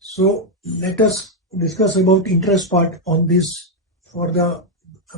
So let us discuss about interest part on this for the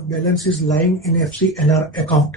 balances lying in FCNR account.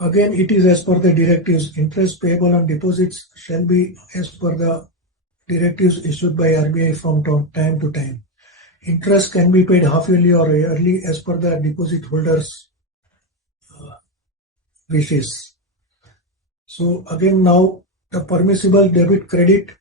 Again, it is as per the directives. Interest payable on deposits shall be as per the directives issued by RBI from time to time. Interest can be paid half yearly or yearly as per the deposit holders' wishes. So again, now the permissible debit credit,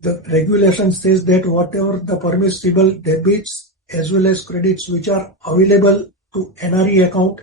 the regulation says that whatever the permissible debits as well as credits which are available to NRE account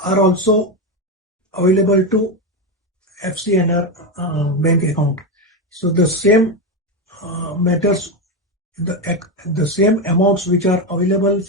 are also available to FCNR bank account. So the same matters, the same amounts which are available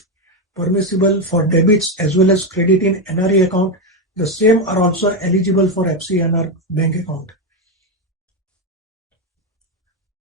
permissible for debits as well as credit in NRE account, the same are also eligible for FCNR bank account.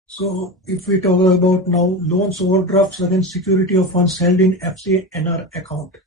So if we talk about now loans, overdrafts against security of funds held in FCNR account,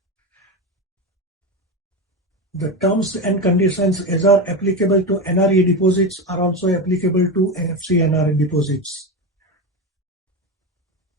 the terms and conditions as are applicable to NRE deposits are also applicable to FCNR deposits.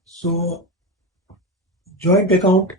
So joint account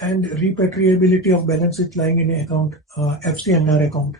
and repatriability of balances lying in account, FCNR account.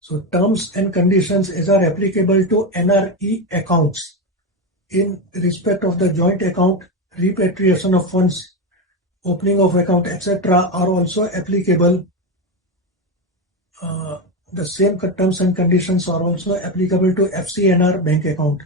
So terms and conditions as are applicable to NRE accounts in respect of the joint account, repatriation of funds opening of account, etc. are also applicable. The same terms and conditions are also applicable to FCNR bank account.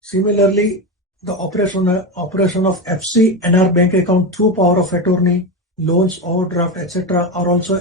Similarly, the operation of FCNR bank account through power of attorney, loans, overdraft, etc. are also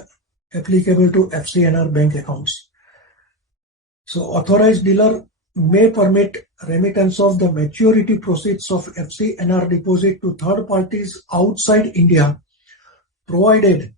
applicable to FCNR bank accounts. So authorized dealer may permit remittance of the maturity proceeds of FCNR deposit to third parties outside India, provided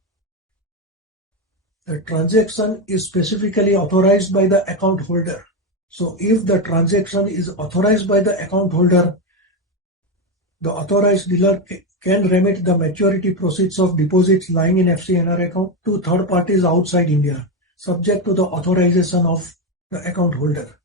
the transaction is specifically authorized by the account holder. So if the transaction is authorized by the account holder, the authorized dealer can remit the maturity proceeds of deposits lying in FCNR account to third parties outside India, subject to the authorization of the account holder.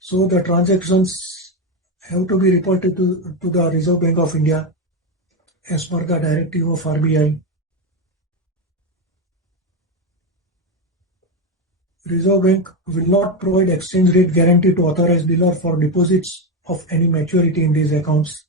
So the transactions have to be reported to the Reserve Bank of India as per the directive of RBI. Reserve Bank will not provide exchange rate guarantee to authorized dealer for deposits of any maturity in these accounts.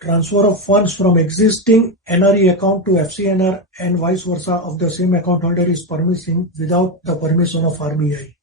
Transfer of funds from existing NRE account to FCNR and vice versa of the same account holder is permitted without the permission of RBI.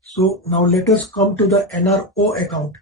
So now let us come to the NRO account.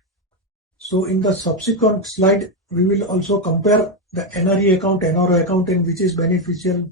So in the subsequent slide, we will also compare the NRE account, NRO account, and which is beneficial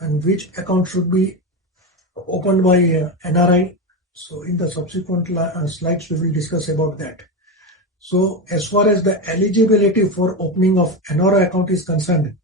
and which account should be opened by NRI. So in the subsequent slides, we will discuss about that. So as far as the eligibility for opening of NRO account is concerned,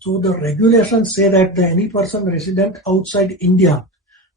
so the regulations say that any person resident outside India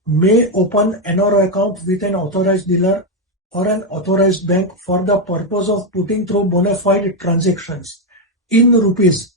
may open NRO account with an authorized dealer or an authorized bank for the purpose of putting through bona fide transactions in rupees,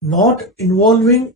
not involving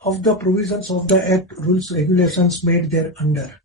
of the provisions of the Act, rules, regulations made thereunder.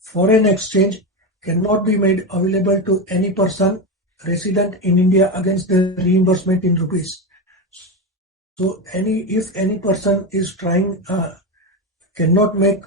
Foreign exchange cannot be made available to any person resident in India against the reimbursement in rupees. So if any person is trying, cannot make,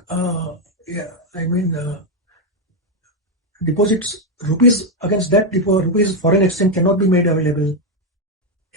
deposits rupees against that rupees, foreign exchange cannot be made available.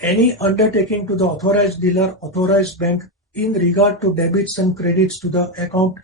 Any undertaking to the authorized dealer, authorized bank in regard to debits and credits to the account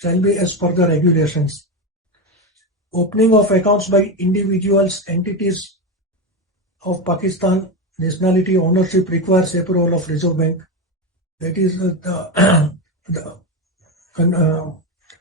shall be as per the regulations. Opening of accounts by individuals, entities of Pakistan nationality ownership requires approval of Reserve Bank. That is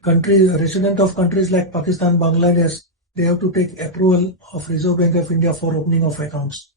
country resident of countries like Pakistan, Bangladesh, they have to take approval of Reserve Bank of India for opening of accounts.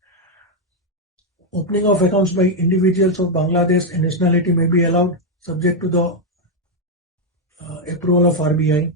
Opening of accounts by individuals of Bangladesh and nationality may be allowed subject to the approval of RBI.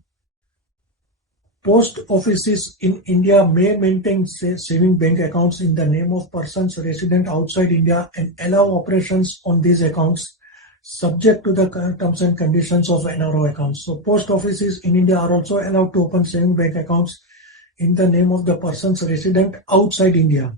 Post offices in India may maintain saving bank accounts in the name of persons resident outside India and allow operations on these accounts subject to the terms and conditions of NRO accounts. So post offices in India are also allowed to open saving bank accounts in the name of the persons resident outside India.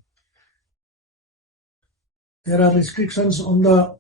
There are restrictions on the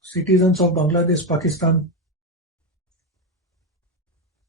citizens of Bangladesh, Pakistan.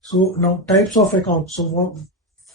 So now types of accounts. So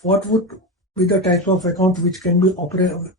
what would be the types of account which can be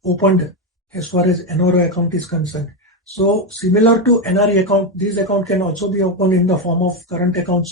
opened as far as NRO account is concerned? So similar to NRE account, this account can also be opened in the form of current account,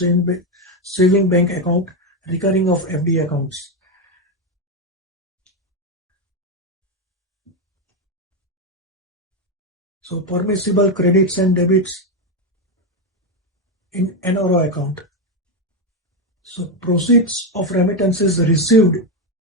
saving bank account, recurring of FD accounts. So permissible credits and debits in NRO account. So proceeds of remittances received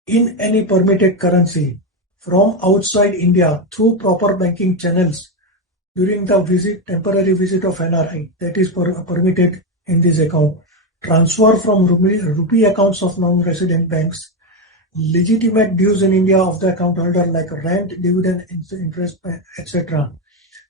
in any permitted currency from outside India through proper banking channels during the temporary visit of NRI, that is permitted in this account. Transfer from rupee accounts of non-resident banks. Legitimate dues in India of the account holder like rent, dividend, interest, etc.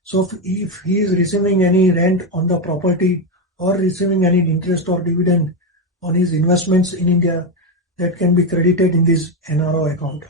So if he is receiving any rent on the property or receiving any interest or dividend on his investments in India, that can be credited in this NRO account.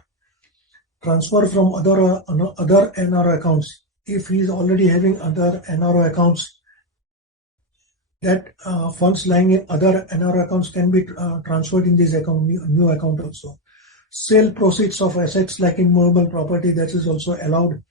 Transfer from other NRO accounts. If he is already having other NRO accounts, that funds lying in other NRO accounts can be transferred in this account, new account also. Sale proceeds of assets like immovable property, that is also allowed.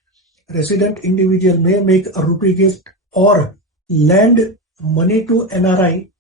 Resident individual may make a rupee gift or lend money to NRI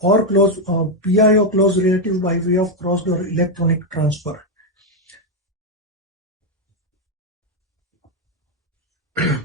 or close PI or close relative by way of crossed or electronic transfer.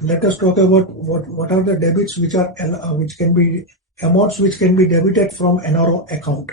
Let us talk about what are the debits which are which can be amounts which can be debited from NRO account.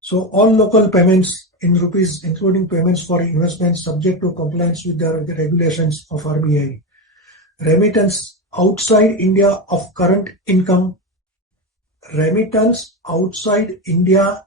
So all local payments in rupees, including payments for investments, subject to compliance with the regulations of RBI. Remittance outside India of current income. Remittance outside India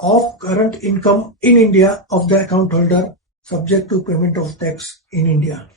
of current income in India of the account holder, subject to payment of tax in India.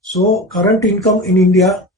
So current income in India,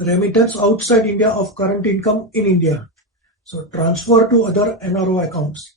remittance outside India of current income in India. So transfer to other NRO accounts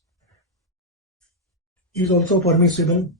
is also permissible.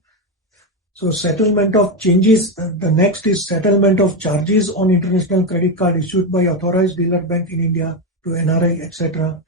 So settlement of changes, the next is settlement of charges on international credit card issued by authorized dealer bank in India to NRI, etc.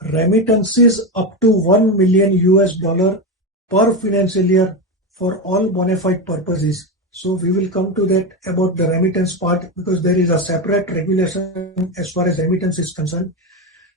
Remittances up to $1 million per financial year for all bona fide purposes. So we will come to that about the remittance part, because there is a separate regulation as far as remittance is concerned.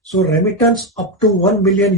So remittance up to $1 million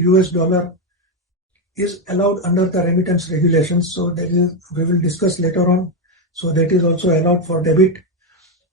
is allowed under the remittance regulations. So that is, we will discuss later on. So that is also allowed for debit.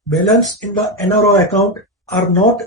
Balance in the NRO account are not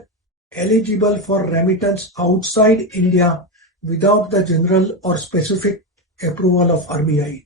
eligible for remittance outside India without the general or specific approval of RBI.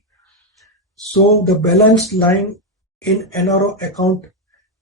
So the balance lying in NRO account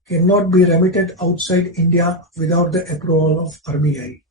cannot be remitted outside India without the approval of RBI.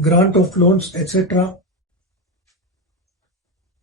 Grant of loans, etc.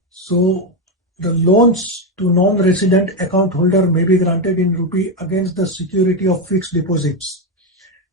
So the loans to non-resident account holder may be granted in rupee against the security of fixed deposits,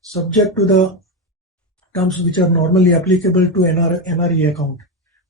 subject to the terms which are normally applicable to NRE account.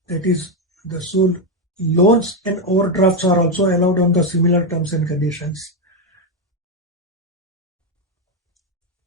That is, the sole loans and overdrafts are also allowed on the similar terms and conditions.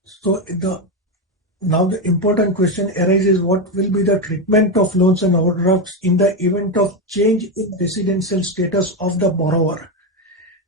So now the important question arises: what will be the treatment of loans and overdrafts in the event of change in residential status of the borrower?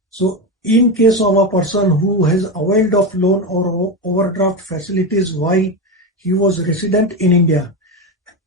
So in case of a person who has availed of loan or overdraft facilities while he was resident in India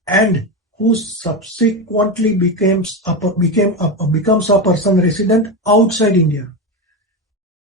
and who subsequently becomes a person resident outside India.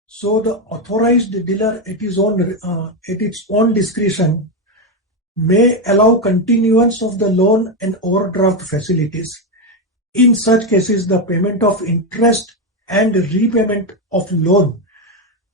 So the authorized dealer at its own discretion may allow continuance of the loan and overdraft facilities. In such cases, the payment of interest and repayment of loan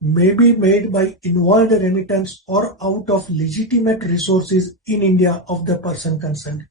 may be made by inward remittance or out of legitimate resources in India of the person concerned.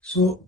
So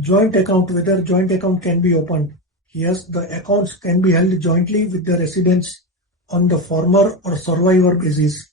joint account, whether joint account can be opened. Yes, the accounts can be held jointly with the residents on the former or survivor basis.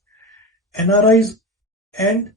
NRIs and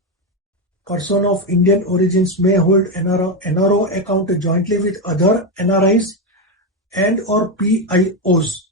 person of Indian origins may hold NRO account jointly with other NRIs and or PIOs.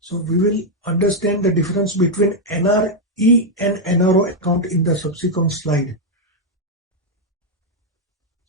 So we will understand the difference between NRE and NRO account in the subsequent slide.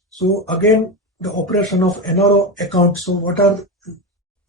So again, the operation of NRO account. So what are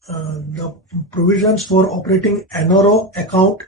the provisions for operating NRO account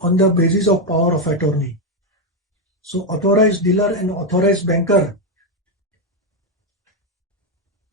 on the basis of power of attorney? So authorized dealer and authorized banker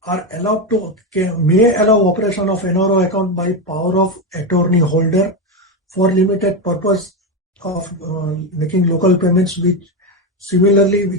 are allowed to, may allow operation of NRO account by power of attorney holder for limited purpose of making local payments, which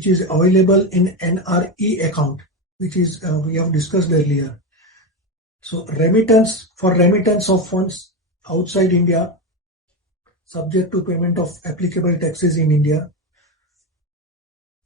is available in NRE account, which is we have discussed earlier. So remittance of funds outside India, subject to payment of applicable taxes in India.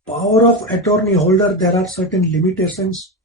Power of attorney holder, there are certain limitations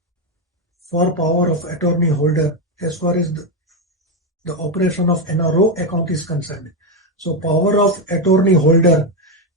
for power of attorney holder as far as the operation of NRO account is concerned. So power of attorney holder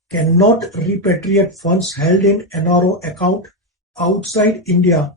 cannot repatriate funds held in NRO account outside India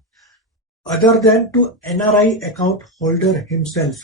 other than to NRI account holder himself.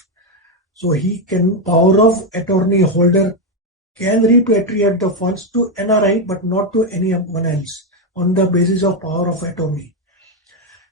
So he can, power of attorney holder can repatriate the funds to NRI but not to anyone else on the basis of power of attorney.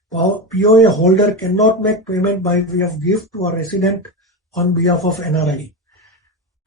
POA holder cannot make payment by way of gift to a resident on behalf of NRI.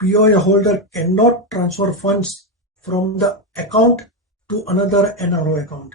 POA holder cannot transfer funds from the account to another NRO account.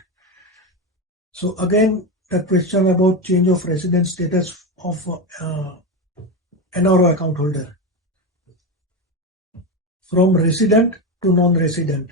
So again, the question about change of resident status of NRO account holder from resident to non-resident.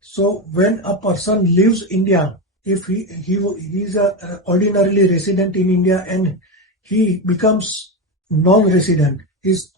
So when a person leaves India, if he is a ordinarily resident in India and he becomes non-resident, his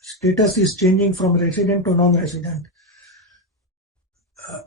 status is changing from resident to non-resident.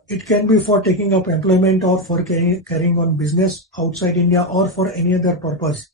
It can be for taking up employment or for carrying on business outside India or for any other purpose,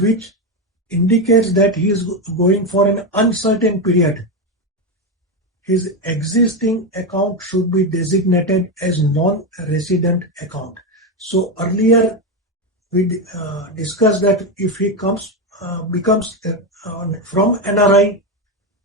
which indicates that he is going for an uncertain period. His existing account should be designated as non-resident account. So earlier we discussed that if he becomes from NRI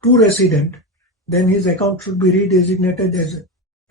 to resident, then his account should be redesignated as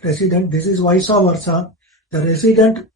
resident. This is vice versa. The resident,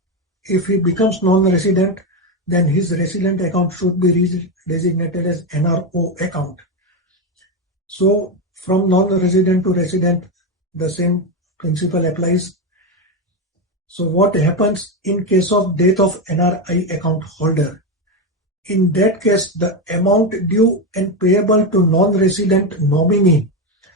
if he becomes non-resident, then his resident account should be redesignated as NRO account. So from non-resident to resident, the same principle applies. So what happens in case of death of NRI account holder? In that case, the amount due and payable to non-resident nominee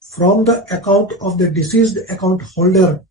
from the account of the deceased account holder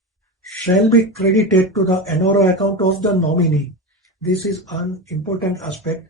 shall be credited to the NRO account of the nominee. This is an important aspect.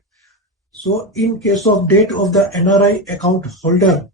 So in case of death of the NRI account holder,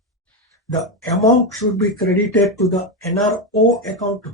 the amount should be credited to the NRO account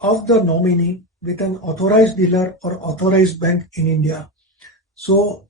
of the nominee with an authorized dealer or authorized bank in India. So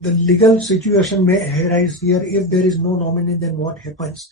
the legal situation may arise here. If there is no nominee, then what happens?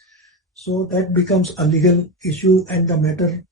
So that becomes a legal issue, and the matter,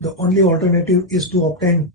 the only alternative is to obtain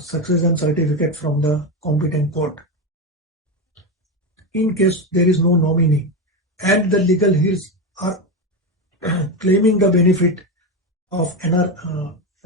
succession certificate from the competent court. In case there is no nominee and the legal heirs are claiming the benefit of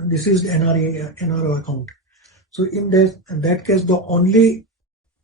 deceased NRO account. So in that case, the only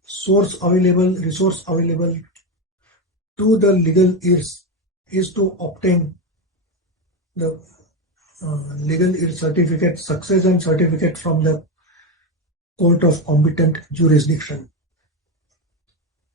resource available to the legal heirs is to obtain the legal heir certificate, succession certificate from the court of competent jurisdiction.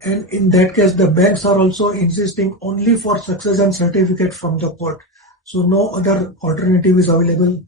And in that case, the banks are also insisting only for succession certificate from the court. So no other alternative is available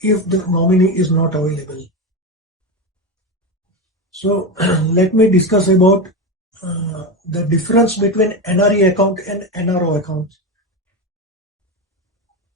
if the nominee is not available. So let me discuss about the difference between NRE account and NRO account.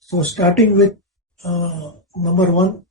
So starting with number one,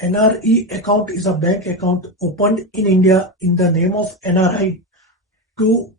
NRE account is a bank account opened in India in the name of NRI to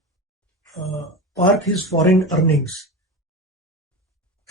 park his foreign earnings.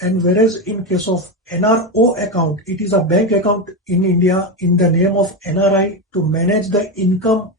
And whereas in case of NRO account, it is a bank account in India in the name of NRI to manage the income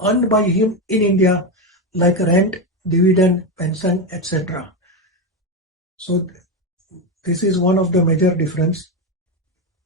earned by him in India, like rent, dividend, pension, etc. So this is one of the major difference.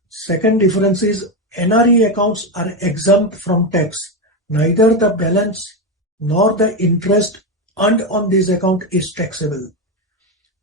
Second difference is NRE accounts are exempt from tax. Neither the balance nor the interest earned on this account is taxable.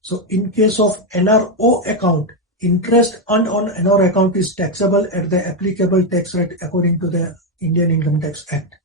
So in case of NRO account, interest earned on NRO account is taxable at the applicable tax rate according to the Indian Income Tax Act.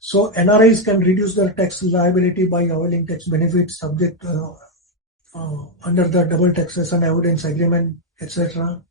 So NRIs can reduce their tax liability by availing tax benefits subject under the double taxation avoidance agreement, etc.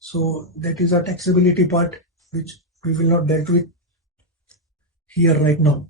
So that is a taxability part which we will not deal with here right now.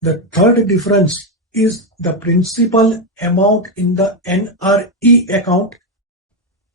The third difference is the principal amount in the NRE account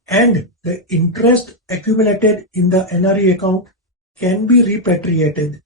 and the interest accumulated in the NRE account can be repatriated.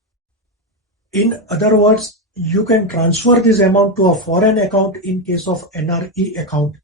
In other words, you can transfer this amount to a foreign account in case of NRE account.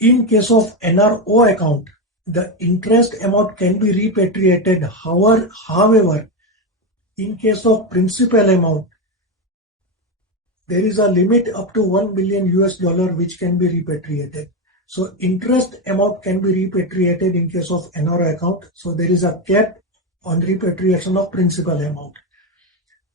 In case of NRO account, the interest amount can be repatriated. However, in case of principal amount, there is a limit up to $1 million which can be repatriated. So interest amount can be repatriated in case of NRO account. So there is a cap on repatriation of principal amount.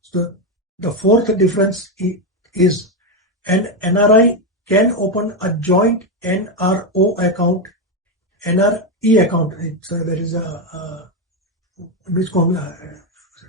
So the fourth difference is an NRI can open a joint NRO account, NRE account. There is a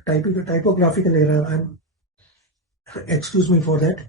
typographical error. Excuse me for that.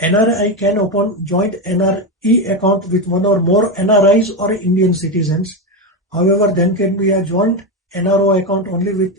NRI can open joint NRE account with one or more NRIs or Indian citizens. However, then can be a joint NRO account only with,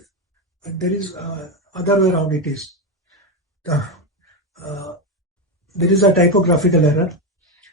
there is other way around it is. There is a typographical error.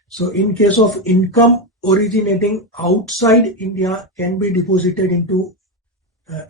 So in case of income originating outside India can be deposited into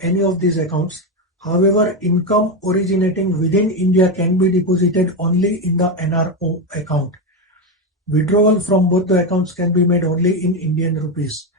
any of these accounts. However, income originating within India can be deposited only in the NRO account. Withdrawal from both the accounts can be made only in Indian rupees.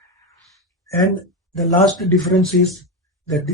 And the last difference is that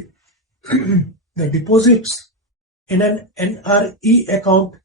the deposits in an NRE account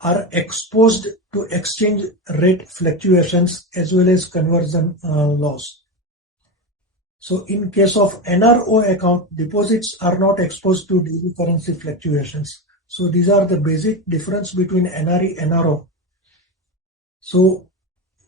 are exposed to exchange rate fluctuations as well as conversion loss. So in case of NRO account, deposits are not exposed to daily currency fluctuations. So these are the basic difference between NRE and NRO. So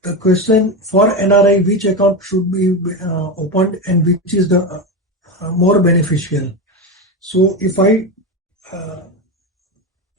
the question for NRI, which account should be opened and which is the more beneficial? So if I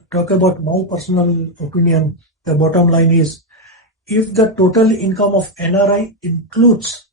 talk about my personal opinion, the bottom line is, if the total income of NRI includes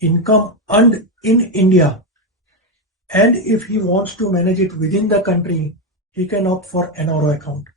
income earned in India, and if he wants to manage it within the country, he can opt for NRO account.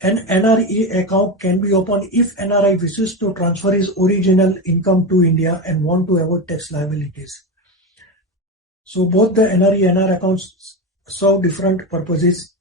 An NRE account can be opened if NRI wishes to transfer his original income to India and want to avoid tax liabilities. So both the NRE and NR accounts serve different purposes.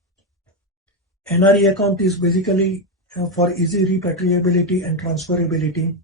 NRE account is basically for easy repatriability and transferability.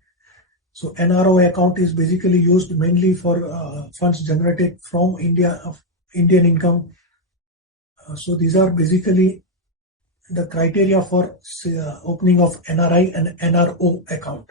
So NRO account is basically used mainly for funds generated from Indian income. So these are basically the criteria for opening of NRI and NRO account.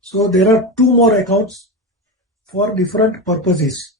So there are two more accounts for different purposes.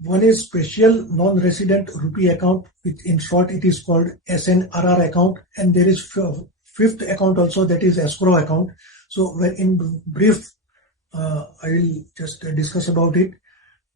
One is special non-resident rupee account, which in short it is called SNRR account, and there is fifth account also, that is escrow account. So in brief, I will just discuss about it.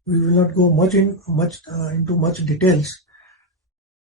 We will not go into much details.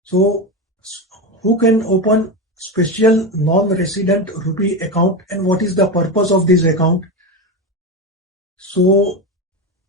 So who can open special non-resident rupee account and what is the purpose of this account? So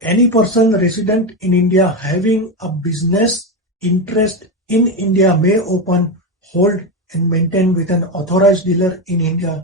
any person resident in India having a business interest in India may open, hold and maintain with an authorized dealer in India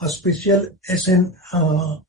a special SNRR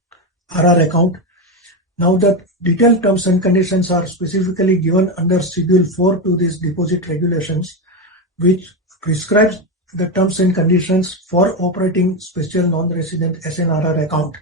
account. Now the detailed terms and conditions are specifically given under Schedule 4 to these deposit regulations, which prescribes the terms and conditions for operating special non-resident SNRR account.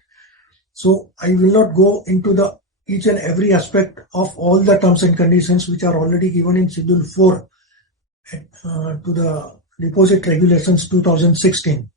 So I will not go into each and every aspect of all the terms and conditions which are already given in Schedule 4 to the Deposit Regulations 2016.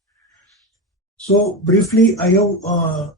So briefly, I have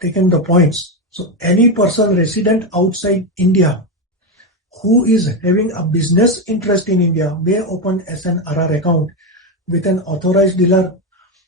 taken the points. So any person resident outside India who is having a business interest in India may open SNRR account with an authorized dealer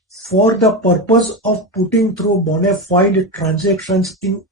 for the purpose of putting through bona fide transactions in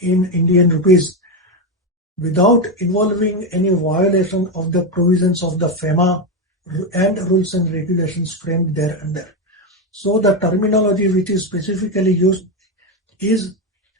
Indian rupees without involving any violation of the provisions of the FEMA and rules and regulations framed thereunder. So the terminology which is specifically used is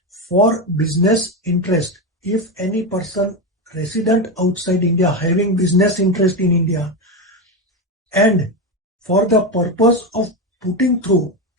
for business interest. If any person resident outside India having business interest in India and for the purpose of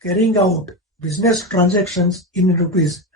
carrying out business transactions in rupees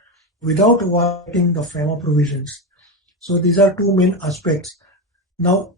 without violating the FEMA provisions. So these are two main aspects. Now,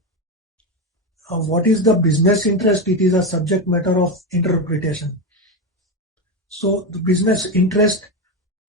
what is the business interest? It is a subject matter of interpretation. So the business interest,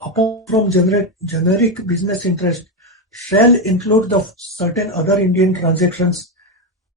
apart from generic business interest, shall include the certain other Indian transactions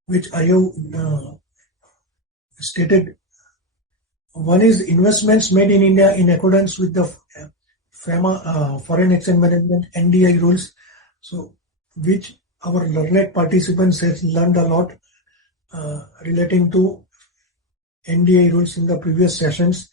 which I have stated. One is investments made in India in accordance with the FEMA Foreign Exchange Management NDI rules. So which our learned participants have learned a lot relating to NDI rules in the previous sessions.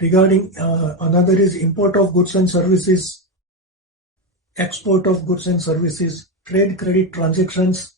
Regarding another is import of goods and services, export of goods and services, trade credit transactions,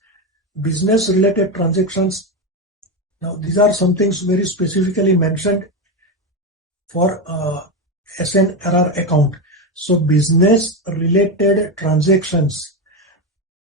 business related transactions. Now these are some things very specifically mentioned for SNRR account. So business related transactions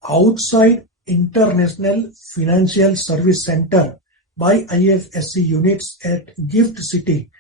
outside International Financial Service Center by IFSC units at gift city,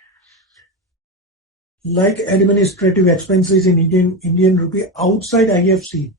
like administrative expenses in Indian rupee outside IFSC,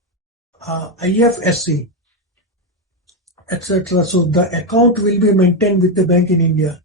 etc. So the account will be maintained with the bank in India.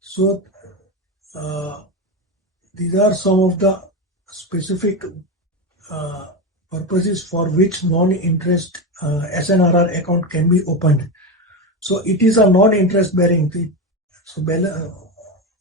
So these are some of the specific purposes for which non-interest SNRR account can be opened. So it is a non-interest bearing. So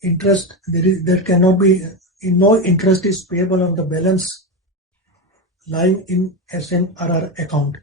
interest, there cannot be, no interest is payable on the balance lying in SNRR account.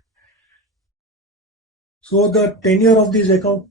So the tenure of this account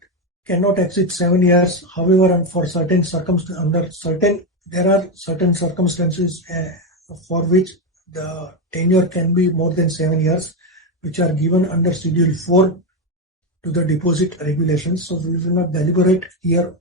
cannot exceed 7 years. However, for certain circumstances, there are certain circumstances for which the tenure can be more than 7 years, which are given under Schedule 4 to the deposit regulations. So we will not deliberate here.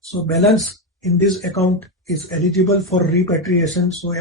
So balance in this account is eligible for repatriation. So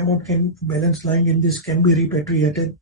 balance lying in this can be repatriated.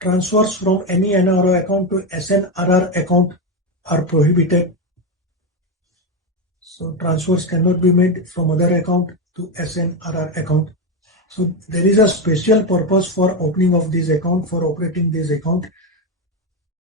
Transfers from any NRO account to SNRR account are prohibited. So transfers cannot be made from other account to SNRR account. So there is a special purpose for opening of this account, for operating this account.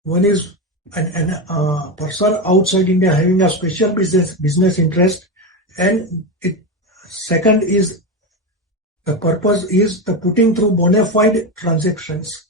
One is a person outside India having a special business interest, and second is the purpose is the putting through bona fide transactions.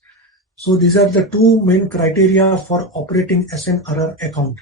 So these are the two main criteria for operating SNRR account.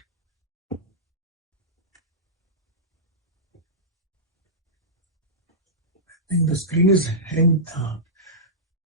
I think the screen is hanging.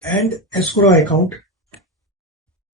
And escrow account.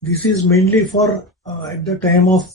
This is mainly for at the time of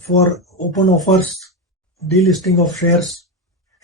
for open offers, delisting of shares,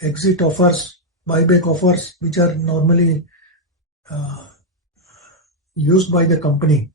exit offers, buyback offers, which are normally used by the company.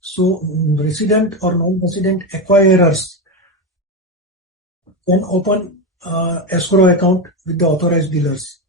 So resident or non-resident acquirers can open escrow account with the authorized dealers.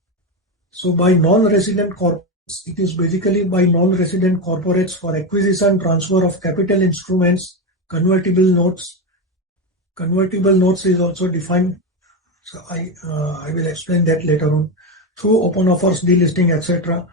So by non-resident corporates, it is basically by non-resident corporates for acquisition, transfer of capital instruments, convertible notes. Convertible notes is also defined. So I will explain that later on. Through open offers, delisting, etc.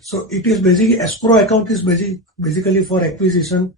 So it is basically escrow account is basically for acquisition,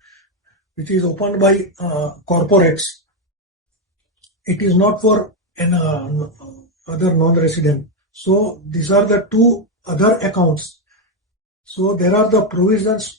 which is opened by corporates. It is not for an other non-resident. So these are the two other accounts. So there are the provisions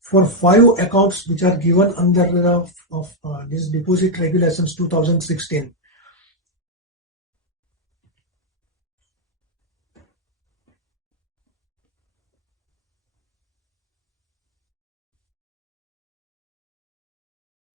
for 5 accounts which are given under this deposit regulations 2016.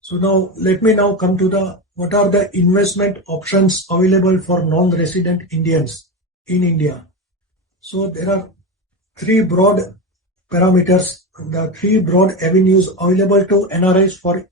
So now let me now come to what are the investment options available for non-resident Indians in India. So there are 3 broad parameters, the 3 broad avenues available to NRIs for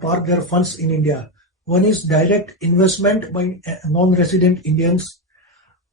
park their funds in India. One is direct investment by non-resident Indians.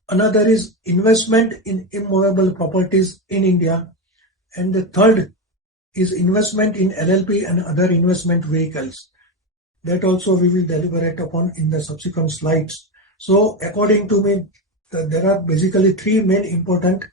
Another is investment in immovable properties in India. And the third is investment in LLP and other investment vehicles. That also we will deliberate upon in the subsequent slides. So according to me, there are basically 3 main important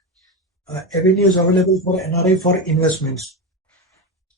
avenues available for NRI for investments.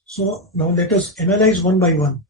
So now let us analyze one by one.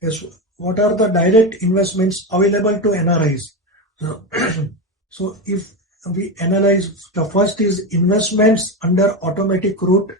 Yes, what are the direct investments available to NRIs? So if we analyze, the first is investments under automatic route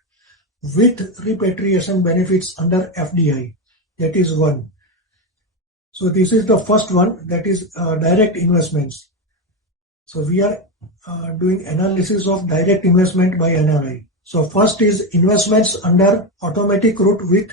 with repatriation benefits under FDI. That is one. So this is the first one, that is direct investments. So we are doing analysis of direct investment by NRI. So first is investments under automatic route with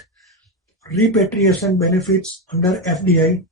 repatriation benefits under FDI.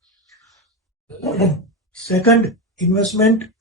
Second, investment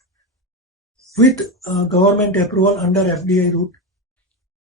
with government approval under FDI route.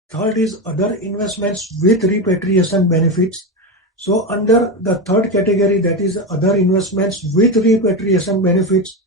Third is other investments with repatriation benefits. So under the third category, that is other investments with repatriation benefits,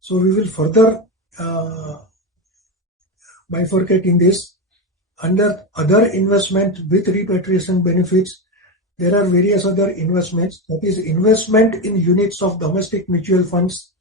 so we will further bifurcate in this. Under other investment with repatriation benefits, there are various other investments, that is investment in units of domestic mutual funds.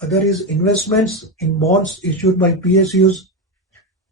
Other is investments in bonds issued by PSUs,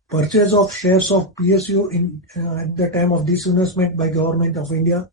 purchase of shares of PSU at the time of disinvestment by Government of India,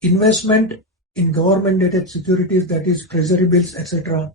investment in government-dated securities, that is treasury bills, etc.,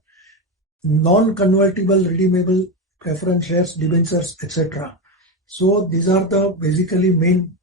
non-convertible redeemable preference shares, debentures, etc. So these are the basically main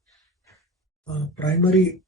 primary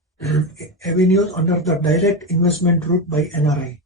avenues under the direct investment route by NRI.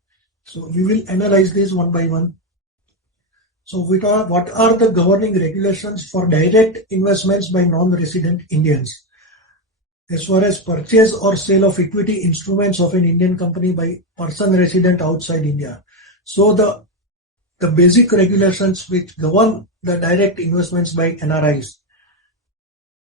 So we will analyze this one by one. So what are the governing regulations for direct investments by non-resident Indians? As far as purchase or sale of equity instruments of an Indian company by person resident outside India. So the basic regulations which govern the direct investments by NRIs,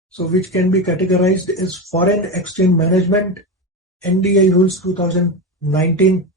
so which can be categorized as Foreign Exchange Management, NDI Rules 2019,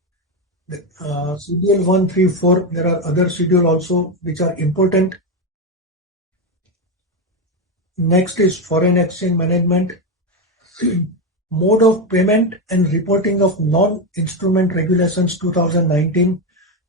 Schedule 134, there are other schedules also which are important. Next is Foreign Exchange Management, Mode of Payment and Reporting of Non-Instrument Regulations 2019.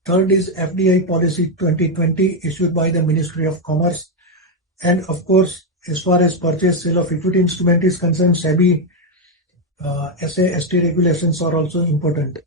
Third is FDI Policy 2020 issued by the Ministry of Commerce. And of course, as far as purchase sale of equity instrument is concerned, SEBI SA-ST regulations are also important.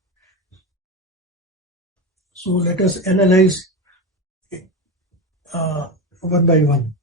So let us analyze one by one.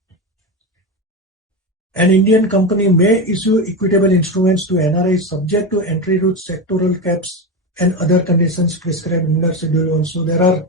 An Indian company may issue equitable instruments to NRIs subject to entry route, sectoral caps, and other conditions prescribed in the schedule. Also, there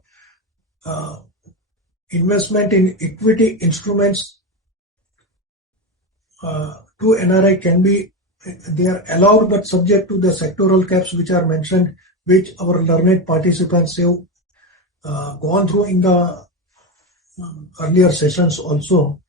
are investment in equity instruments to NRI can be, they are allowed but subject to the sectoral caps which are mentioned, which our learned participants have gone through in the earlier sessions also.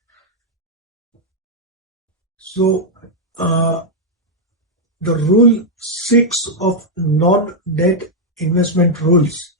So the rule 6 of non-debt investment rules,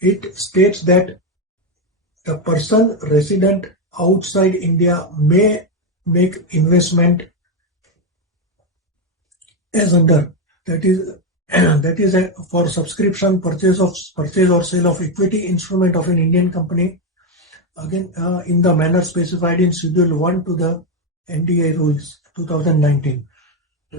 it states that the person resident outside India may make investment as under, that is for subscription, purchase or sale of equity instrument of an Indian company, again in the manner specified in Schedule 1 to the NDI Rules 2019.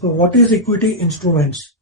So what is equity instruments?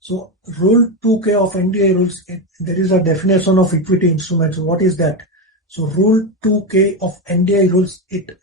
So Rule 2K of NDI Rules, there is a definition of equity instruments. What is that? So Rule 2K of NDI Rules, it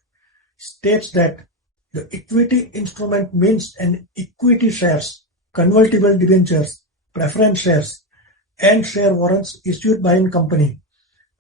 states that the equity instrument means an equity shares, convertible debentures, preference shares, and share warrants issued by a company.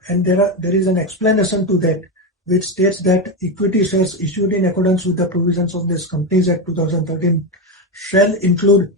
And there is an explanation to that, which states that equity shares issued in accordance with the provisions of this Companies Act 2013 shall include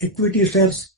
equity shares,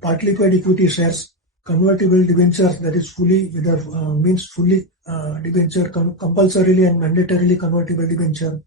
partly paid equity shares, convertible debentures, that is fully, whether means fully debenture, compulsorily and mandatorily convertible debenture,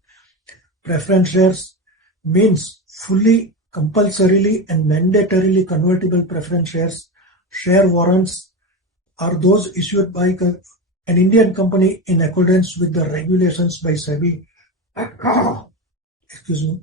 preference shares means fully, compulsorily and mandatorily convertible preference shares. Share warrants are those issued by an Indian company in accordance with the regulations by SEBI. Excuse me.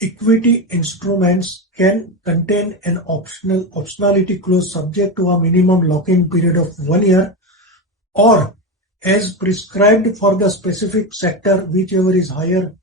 equity instruments can contain an optionality clause subject to a minimum lock-in period of 1 year, or as prescribed for the specific sector, whichever is higher,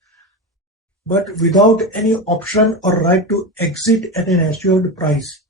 but without any option or right to exit at an assured price.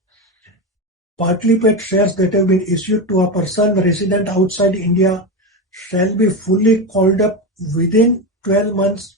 Partly paid shares that have been issued to a person resident outside India shall be fully called up within 12 months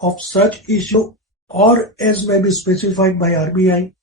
of such issue, or as may be specified by RBI.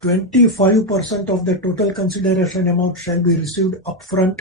25% of the total consideration amount shall be received upfront.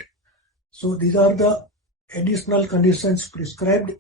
So these are the additional conditions prescribed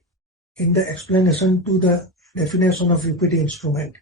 in the explanation to the definition of equity instrument.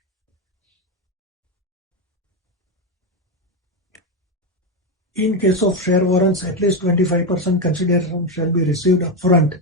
In case of share warrants, at least 25% consideration shall be received upfront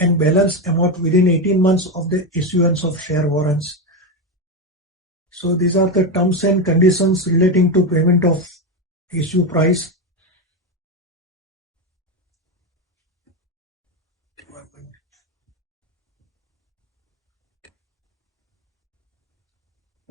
and balance amount within 18 months of the issuance of share warrants. So these are the terms and conditions relating to payment of issue price.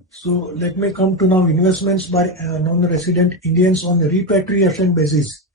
So let me come to now investments by non-resident Indians on the repatriation basis.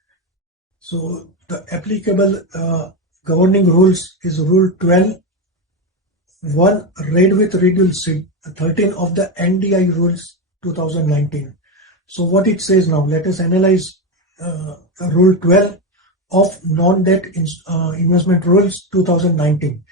So the applicable governing rules is Rule 12, 1 read with Schedule 13 of the NDI rules 2019. So what it says now, let us analyze Rule 12 of non-debt investment rules 2019.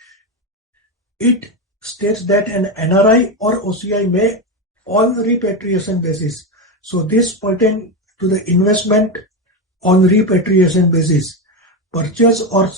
It states that an NRI or OCI may on repatriation basis. So this pertains to the investment on repatriation basis. Purchase or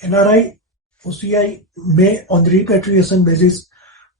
NRI, OCI may on repatriation basis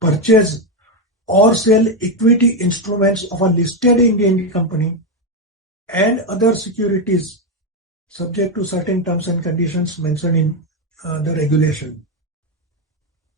purchase or sell equity instruments of a listed Indian company and other securities subject to certain terms and conditions mentioned in the regulation.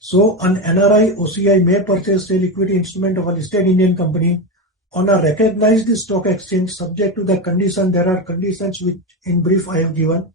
So an NRI OCI may purchase sell equity instrument of a listed Indian company on a recognized stock exchange subject to the condition. There are conditions which in brief I have given.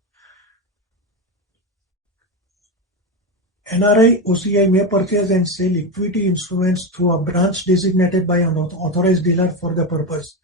NRI OCI may purchase and sell equity instruments through a branch designated by an authorized dealer for the purpose.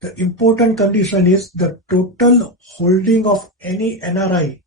The important condition is the total holding of any NRI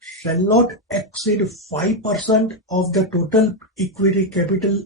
shall not exceed 5% of the total equity capital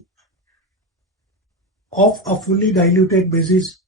of a fully diluted basis,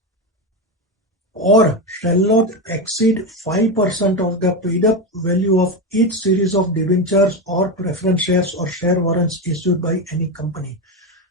or shall not exceed 5% of the paid up value of each series of debentures or preference shares or share warrants issued by any company.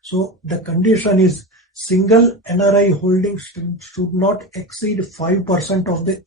So the condition is single NRI holding should not exceed 5% of the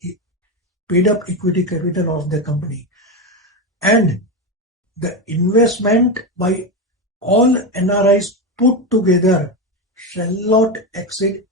paid up equity capital of the company. And the investment by all NRIs put together shall not exceed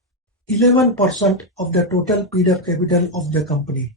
11% of the total paid up capital of the company.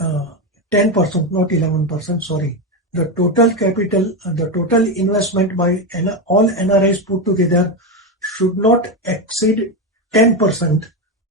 10%, not 11%, sorry. The total capital, the total investment by all NRIs put together should not exceed 10%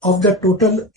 of the total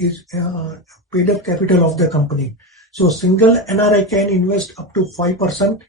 paid up capital of the company. So single NRI can invest up to 5%,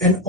and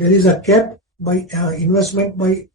there is a cap by investment by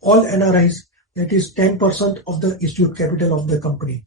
all NRIs, that is 10% of the issued capital of the company.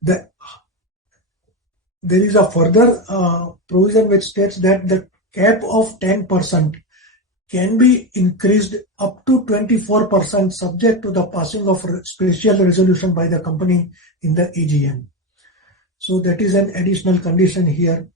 There is a further provision which states that the cap of 10% can be increased up to 24% subject to the passing of special resolution by the company in the AGM. So that is an additional condition here.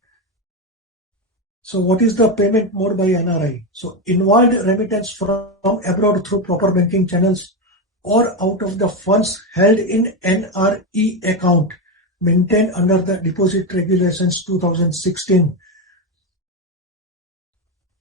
So what is the payment mode by NRI? So involved remittance from abroad through proper banking channels or out of the funds held in NRE account maintained under the Deposit Regulations 2016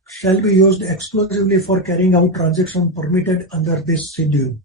shall be used exclusively for carrying out transactions permitted under this schedule.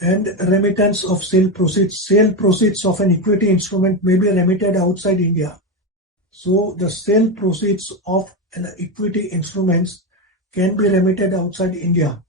And remittance of sale proceeds. Sale proceeds of an equity instrument may be remitted outside India. So the sale proceeds of an equity instruments can be remitted outside India,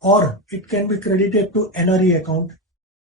or it can be credited to NRE account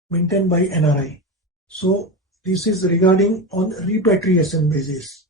maintained by NRI. So this is regarding on repatriation basis.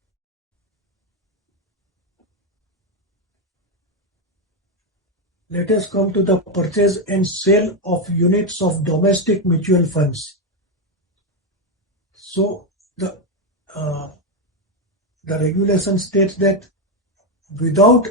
Let us come to the purchase and sale of units of domestic mutual funds. So the regulation states that without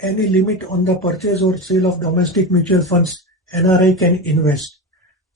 any limit on the purchase or sale of domestic mutual funds, NRI can invest.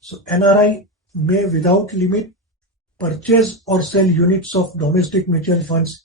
So NRI may without limit purchase or sell units of domestic mutual funds.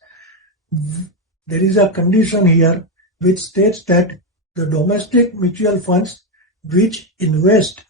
There is a condition here which states that the domestic mutual funds which invest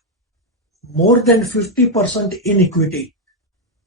more than 50% in equity.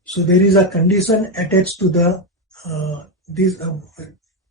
So there is a condition attached to the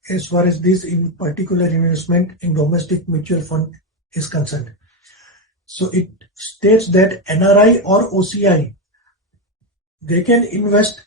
as far as this in particular investment in domestic mutual fund is concerned. So it states that NRI or OCI, they can invest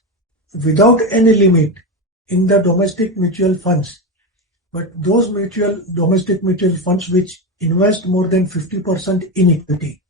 without any limit in the domestic mutual funds, but those domestic mutual funds which invest more than 50% in equity.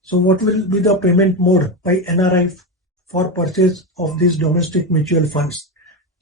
So what will be the payment mode by NRI for purchase of these domestic mutual funds?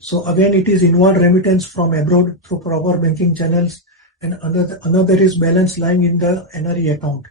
So again, it is inward remittance from abroad through proper banking channels, and another is balance lying in the NRE account.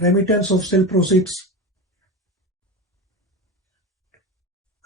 Remittance of sale proceeds.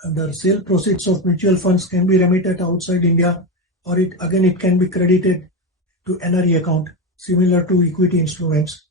The sale proceeds of mutual funds can be remitted outside India, or it can be credited to NRE account, similar to equity instruments.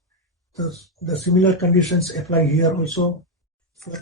The similar conditions apply here also for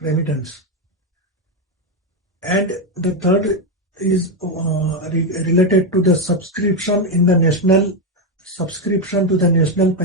remittance. And the third is related to the subscription to the national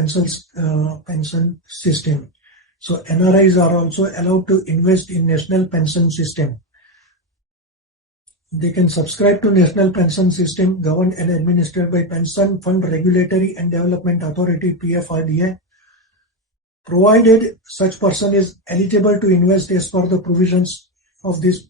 pension system. So NRIs are also allowed to invest in national pension system. They can subscribe to national pension system governed and administered by Pension Fund Regulatory and Development Authority (PFRDA), provided such person is eligible to invest as per the provisions of this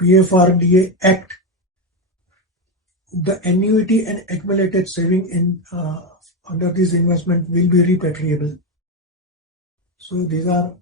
PFRDA Act. The annuity and accumulated saving in under this investment will be repatriable. So these are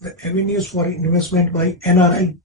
the avenues for investment by NRI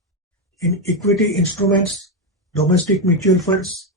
in equity instruments, domestic mutual funds,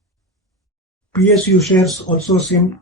PSU shares, also same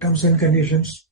terms and conditions.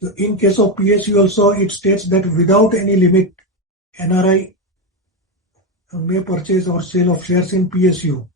So in case of PSU also, it states that without any limit, NRI may purchase or sale of shares in PSU,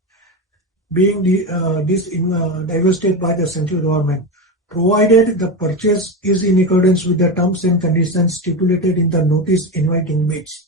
being divested by the central government, provided the purchase is in accordance with the terms and conditions stipulated in the notice inviting bids.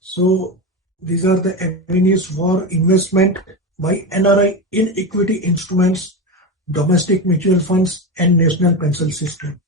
So these are the avenues for investment by NRI in equity instruments, domestic mutual funds, and national pension system.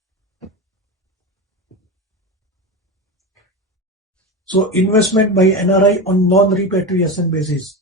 So investment by NRI on non-repatriation basis.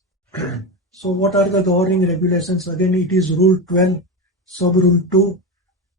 So what are the governing regulations? Again, it is Rule 12, Sub-Rule 2.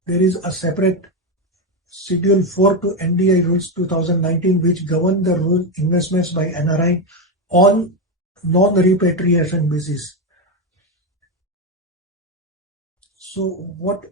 There is a separate Schedule 4 to NDI Rules 2019, which govern the rule investments by NRI on non-repatriation basis. So what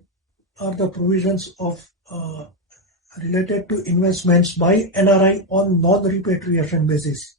are the provisions of related to investments by NRI on non-repatriation basis?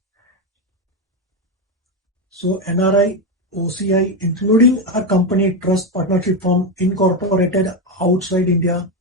So NRI, OCI, including a company, trust, partnership firm incorporated outside India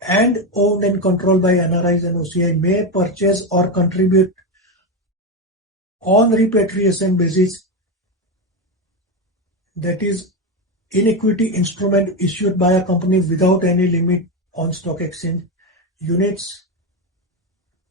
and owned and controlled by NRIs and OCI, may purchase or contribute on repatriation basis, that is in equity instrument issued by a company without any limit on stock exchange, units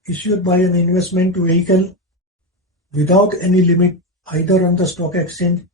issued by an investment vehicle without any limit either on the stock exchange,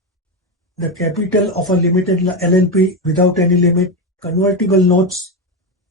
the capital of a limited LLP without any limit, convertible notes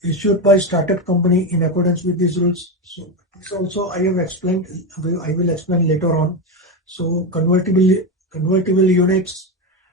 issued by startup company in accordance with these rules. So this also I have explained, I will explain later on. So convertible units,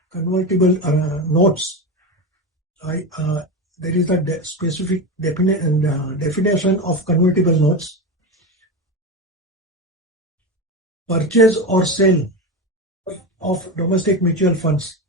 convertible notes, there is a specific definition of convertible notes. Purchase or sale of domestic mutual funds,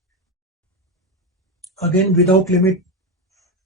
again without limit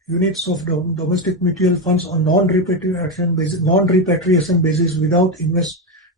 units of domestic mutual funds on non-repatriation basis without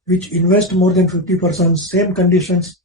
which invest more than 50%, same conditions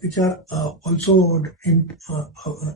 which are also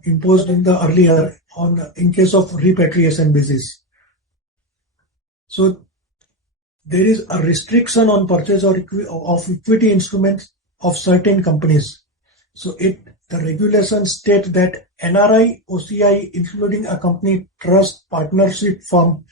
imposed in the earlier in case of repatriation basis. So there is a restriction on purchase of equity instruments of certain companies. So the regulations state that NRI, OCI, including a company, trust, partnership firm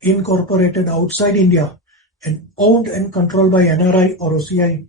incorporated outside India and owned and controlled by NRI or OCI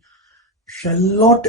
shall not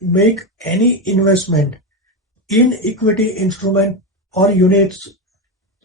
make any investment in equity instrument or units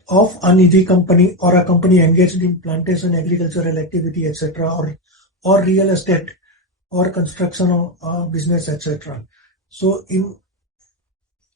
of a Nidhi company or a company engaged in plantation, agricultural activity, etc., or real estate or construction business, etc. So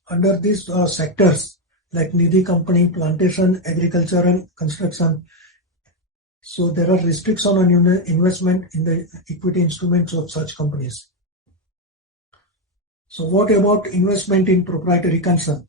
under these sectors like Nidhi company, plantation, agricultural, construction, so there are restrictions on investment in the equity instruments of such companies. So what about investment in proprietary concern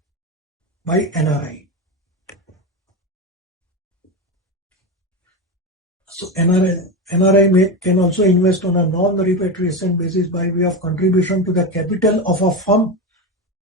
by NRI? So NRI can also invest on a non-repatriation basis by way of contribution to the capital of a firm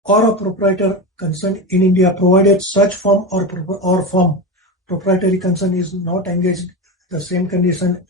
or a proprietor concern in India, provided such firm or firm proprietary concern is not engaged the same condition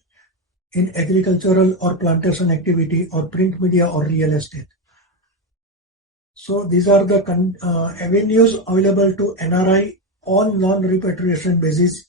in agricultural or plantation activity or print media or real estate. So these are the avenues available to NRI on non-repatriation basis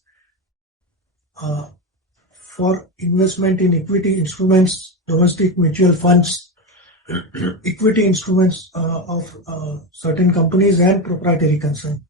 for investment in equity instruments, domestic mutual funds, equity instruments of certain companies and proprietary concern.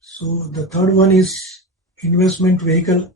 So the third one is investment vehicle,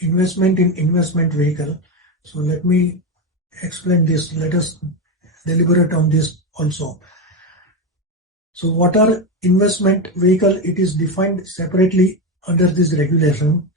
investment in investment vehicle. So let me explain this. Let us deliberate on this also. So what are investment vehicle? It is defined separately under this regulation.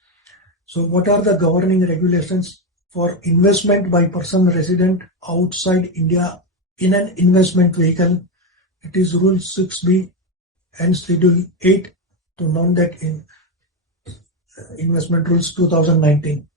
So what are the governing regulations for investment by person resident outside India in an investment vehicle? It is Rule 6B and Schedule 8 to non-debt in Investment Rules 2019.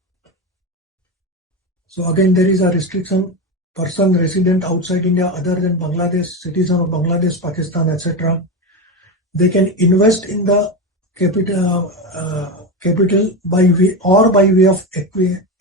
So again, there is a restriction: person resident outside India other than Bangladesh, citizen of Bangladesh, Pakistan, etc. They can invest in the capital by way of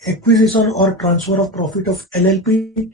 acquisition or transfer of profit of LLP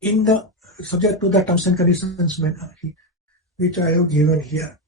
in the subject to the terms and conditions which I have given here.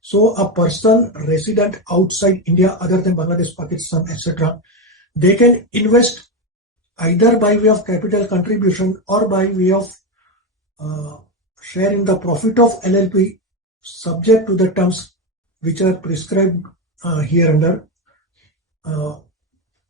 So a person resident outside India other than Bangladesh, Pakistan, etc., they can invest either by way of capital contribution or by way of sharing the profit of LLP subject to the terms which are prescribed here under.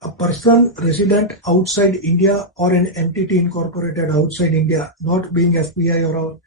A person resident outside India or an entity incorporated outside India, not being FBI or all,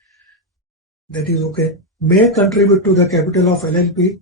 that is okay, may contribute to the capital of LLP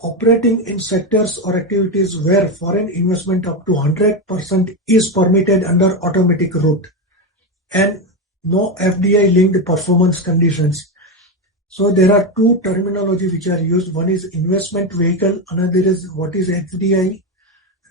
operating in sectors or activities where foreign investment up to 100% is permitted under automatic route and no FDI linked performance conditions. So there are two terminology which are used. One is investment vehicle, another is what is FDI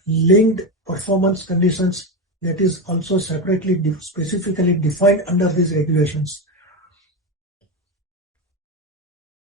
linked performance conditions, that is also separately specifically defined under these regulations.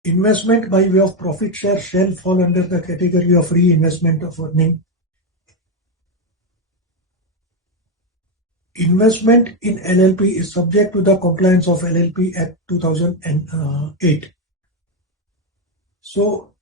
Investment by way of profit share shall fall under the category of reinvestment of earning. Investment in LLP is subject to the compliance of LLP Act 2008. So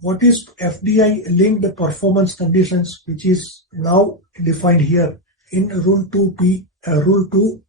what is FDI linked performance conditions, which is now defined here in Rule 2P, Rule 2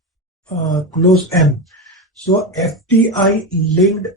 Clause M. So FDI linked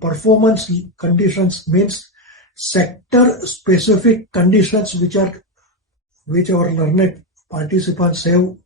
performance conditions means sector specific conditions which our learned participants have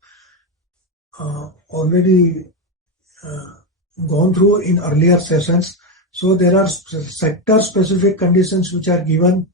already gone through in earlier sessions. So there are sector specific conditions which are given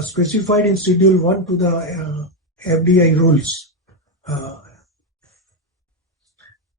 specified in Schedule 1 to the FDI rules.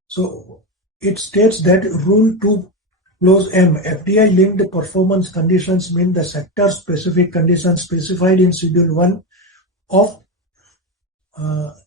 So it states that Rule 2 Clause M, FDI linked performance conditions mean the sector specific conditions specified in Schedule 1 of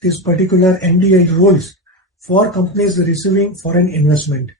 this particular NDI rules for companies receiving foreign investment.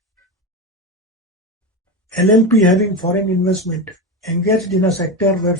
LLP having foreign investment engaged in a sector where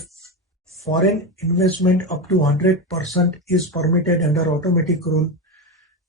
foreign investment up to 100% is permitted under automatic rule,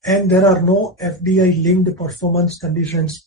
and there are no FDI linked performance conditions,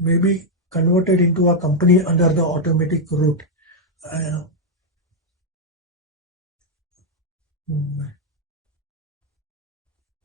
may be converted into a company under the automatic route.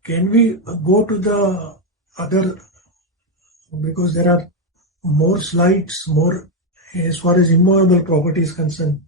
Can we go to the other, because there are more slides, more as far as immovable property is concerned.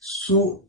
So,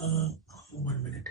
1 minute.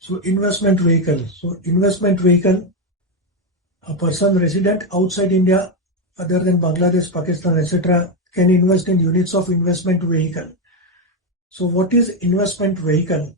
So, investment vehicle. So, investment vehicle, a person resident outside India, other than Bangladesh, Pakistan, etc., can invest in units of investment vehicle. So, what is investment vehicle?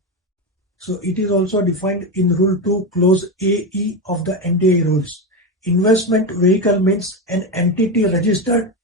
So, it is also defined in Rule 2, Clause AE of the NDI rules. Investment vehicle means an entity registered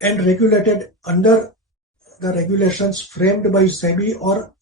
and regulated under the regulations framed by SEBI or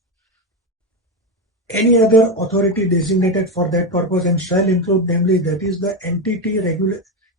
any other authority designated for that purpose, and shall include, namely, that is the entity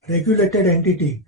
regulated entity,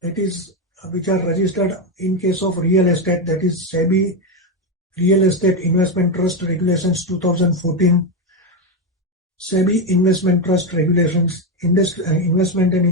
that is which are registered in case of real estate, that is SEBI Real Estate Investment Trust Regulations 2014, SEBI Investment Trust Regulations, Investment and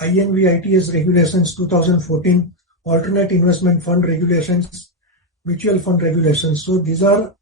INVITS Regulations 2014, Alternate Investment Fund Regulations, Mutual Fund Regulations. So these are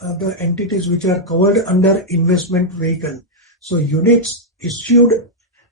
the entities which are covered under investment vehicle. So units issued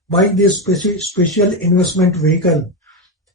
by this special investment vehicle.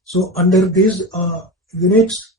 So under these units,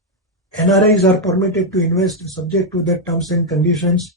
NRIs are permitted to invest subject to the terms and conditions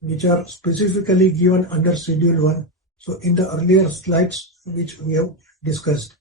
which are specifically given under Schedule 1. So in the earlier slides which we have discussed.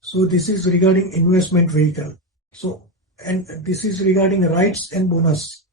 So this is regarding investment vehicle. So, and this is regarding rights and bonus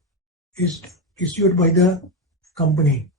is issued by the company.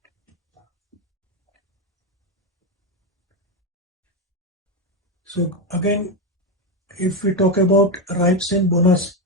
So again, if we talk about rights and bonus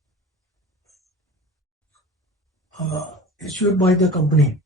issued by the company,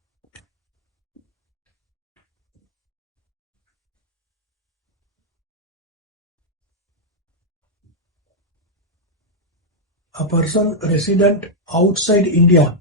a person resident outside India.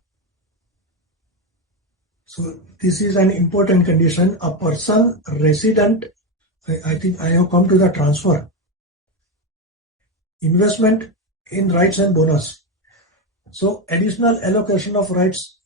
So this is an important condition. A person resident, I think I have come to the transfer. Investment in rights and bonus. So additional allocation of rights.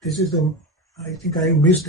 This is the, I think I missed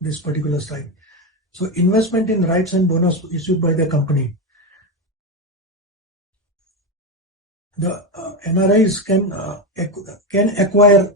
this particular slide. So investment in rights and bonus issued by the company. The NRIs can acquire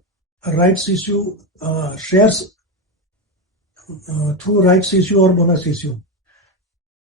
rights issue shares through rights issue or bonus issue.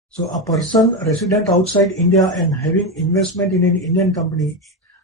So a person resident outside India and having investment in an Indian company,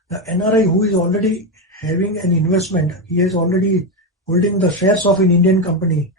the NRI who is already having an investment, he is already holding the shares of an Indian company,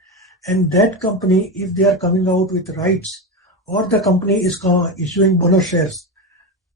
and that company, if they are coming out with rights or the company is issuing bonus shares,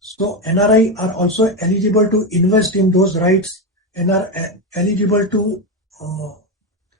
so NRI are also eligible to invest in those rights and are eligible to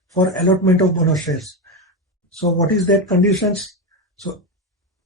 for allotment of bonus shares. So what is that conditions? So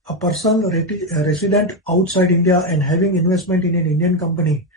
a person resident outside India and having investment in an Indian company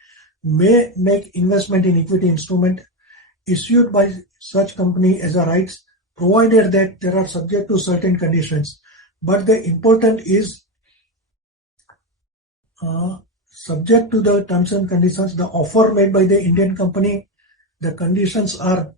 may make investment in equity instrument issued by such company as a rights, provided that there are subject to certain conditions. But the important is subject to the terms and conditions, the offer made by the Indian company The conditions are: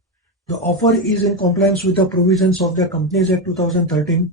the offer is in compliance with the provisions of the Companies Act 2013.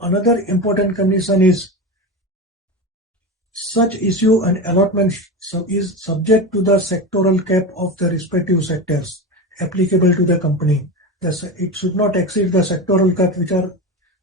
Another important condition is such issue and allotment is subject to the sectoral cap of the respective sectors applicable to the company. It should not exceed the sectoral cap which are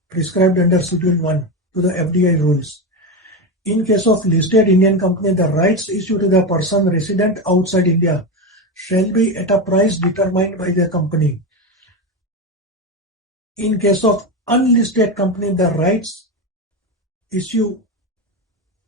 prescribed under Schedule 1 to the FDI rules. In case of listed Indian company, the rights issued to the person resident outside India shall be at a price determined by the company. In case of unlisted company, the rights issued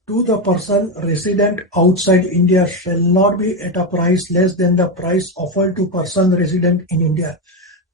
to the person resident outside India shall not be at a price less than the price offered to person resident in India.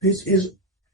This is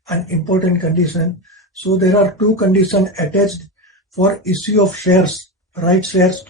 an important condition. So there are two conditions attached for issue of shares, right shares,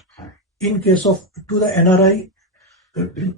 in case of to the NRI,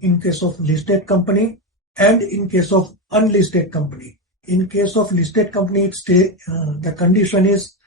in case of listed company, and in case of unlisted company. In case of listed company, the condition is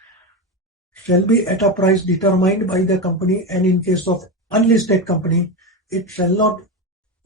shall be at a price determined by the company, and in case of unlisted company, it shall not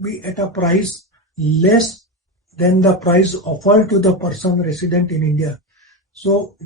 be at a price less than the price offered to the person resident in India. So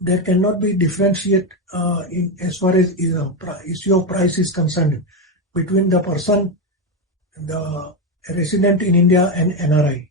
there cannot be differentiate as far as issue of price is concerned between the person, the resident in India, and NRI.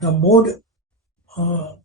The mode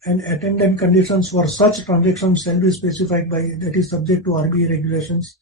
and attendant conditions for such transactions shall be specified by, that is subject to RBI regulations.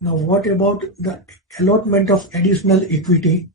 Now, what about the allotment of additional equity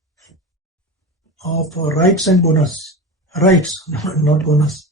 of rights and bonus? Rights, not bonus.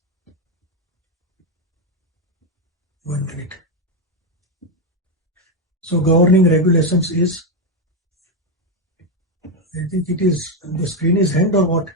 1 minute. So governing regulations is, I think it is, the screen is hand or what?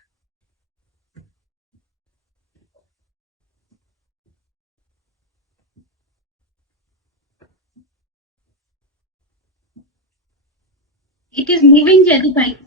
It is moving, Jadipbhai.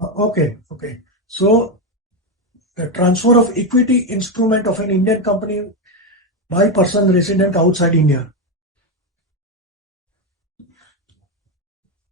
Okay. So the transfer of equity instrument of an Indian company by person resident outside India.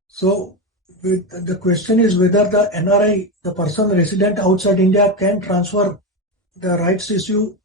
So the question is whether the NRI, the person resident outside India, can transfer the rights issue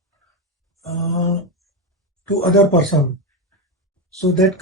to other person. So that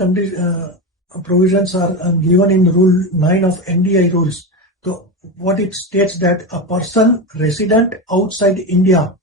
provisions are given in Rule 9 of NDI rules. So what it states that a person resident outside India,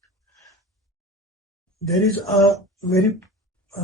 there is a very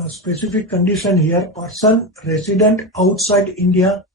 specific condition here: person resident outside India,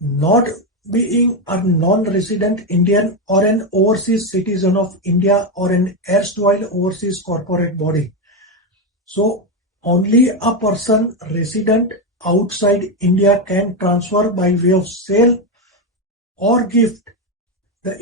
not being a non-resident Indian or an overseas citizen of India or an erstwhile overseas corporate body. So only a person resident outside India can transfer by way of sale or gift the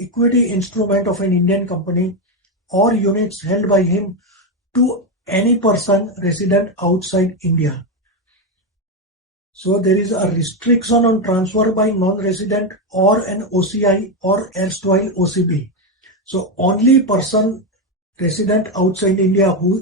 equity instrument of an Indian company or units held by him to any person resident outside India. So there is a restriction on transfer by non-resident or an OCI or erstwhile OCB. So only person resident outside India who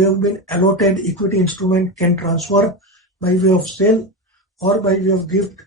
have been allotted equity instrument can transfer by way of sale or by way of gift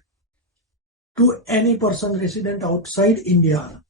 to any person resident outside India.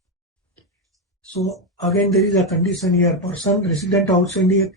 So again, there is a condition here: person resident outside India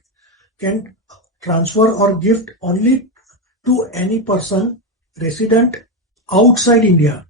can transfer or gift only to any person resident outside India.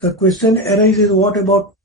The question arises, what about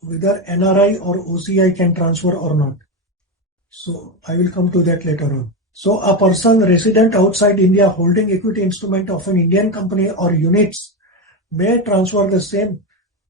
whether NRI or OCI can transfer or not? So I will come to that later on. So a person resident outside India holding equity instrument of an Indian company or units may transfer the same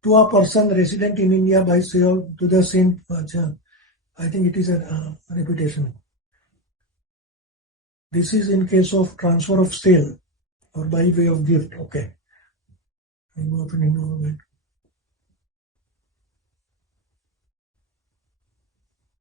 to a person resident in India by sale to the same. I think it is a repetition. This is in case of transfer of sale or by way of gift. Okay.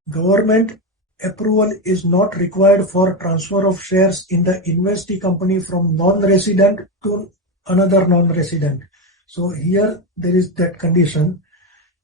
Government approval is not required for transfer of shares in the investee company from non-resident to another non-resident. So here there is that condition.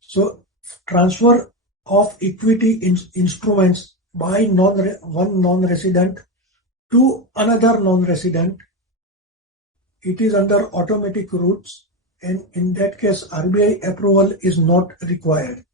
So transfer of equity instruments by one non-resident to another non-resident, it is under automatic routes, and in that case RBI approval is not required.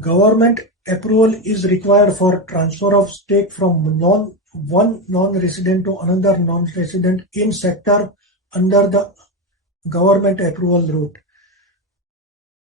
Government approval is required for transfer of stake from one non-resident to another non-resident in sector under the government approval route.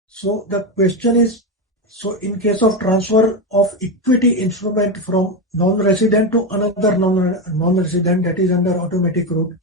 So the question is, so in case of transfer of equity instrument from non-resident to another non-resident, that is under automatic route.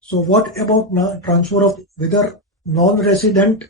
So what about transfer of whether non-resident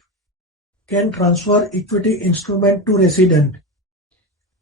can transfer equity instrument to resident?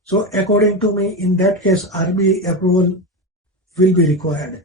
So according to me, in that case, RBI approval will be required.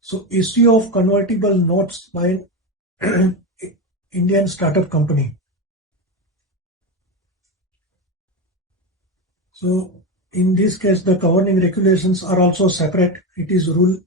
So issue of convertible notes by an Indian startup company. So in this case, the governing regulations are also separate. It is Rule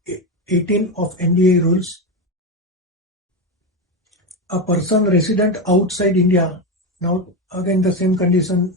18 of NDA rules. A person resident outside India, now again the same condition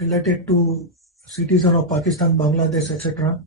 related to citizen of Pakistan, Bangladesh, etc.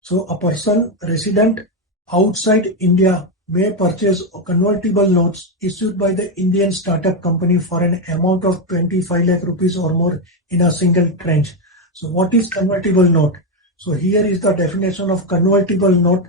So a person resident outside India may purchase convertible notes issued by the Indian startup company for an amount of 25 lakh rupees or more in a single tranche. So what is convertible note? So here is the definition of convertible note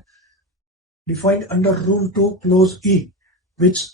defined under Rule 2 Clause E, which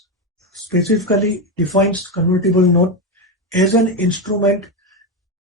specifically defines convertible note as an instrument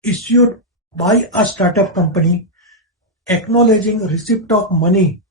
issued by a startup company acknowledging receipt of money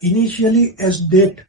initially as debt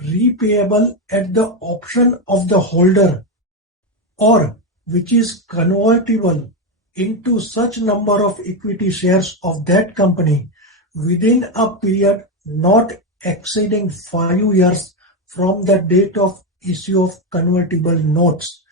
repayable at the option of the holder, or which is convertible into such number of equity shares of that company within a period not exceeding 5 years from the date of issue of convertible notes,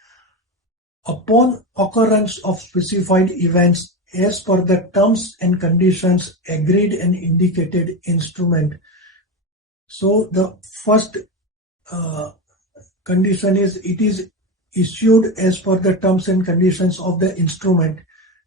upon occurrence of specified events as per the terms and conditions agreed and indicated instrument. So the first condition is it is issued as per the terms and conditions of the instrument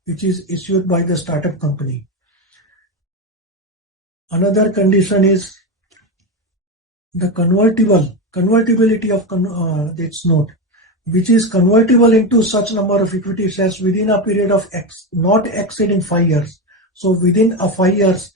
which is issued by the startup company. Another condition is the convertibility of its note, which is convertible into such number of equity shares within a period of not exceeding 5 years. So within a 5 years,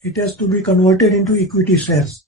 it has to be converted into equity shares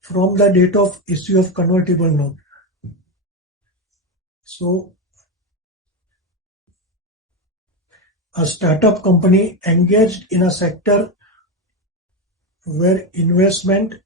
from the date of issue of convertible note. So a startup company engaged in a sector where investment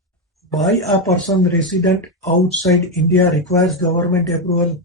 by a person resident outside India requires government approval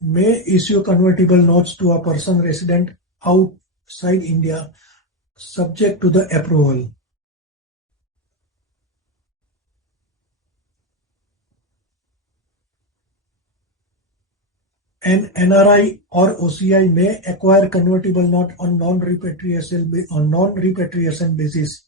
may issue convertible notes to a person resident outside India subject to the approval. An NRI or OCI may acquire convertible note on non-repatriation basis.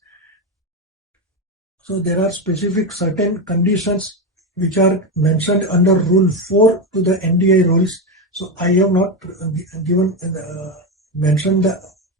So there are specific certain conditions which are mentioned under Rule 4 to the NDI rules. So I have not mentioned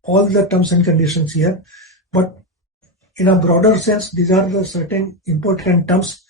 all the terms and conditions here, but in a broader sense, these are the certain important terms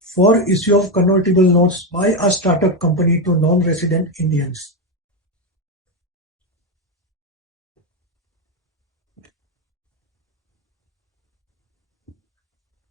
for issue of convertible notes by a startup company to non-resident Indians.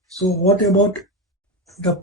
So what about the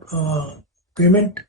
payment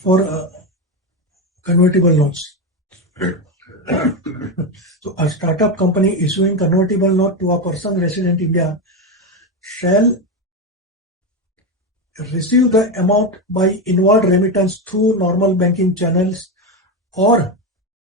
for convertible notes? So a startup company issuing convertible note to a person resident India shall receive the amount by inward remittance through normal banking channels or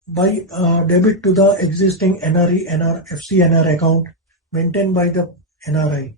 by debit to the existing NRE, FCNR account maintained by the NRI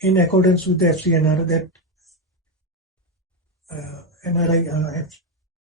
in accordance with the FCNR, that NRI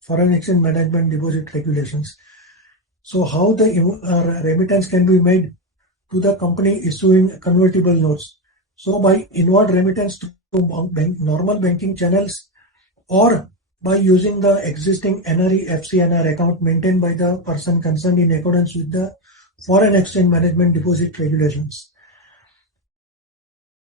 Foreign Exchange Management Deposit Regulations. So how the remittance can be made to the company issuing convertible notes? So by inward remittance to normal banking channels, or by using the existing NRE FCNR account maintained by the person concerned in accordance with the Foreign Exchange Management Deposit Regulations.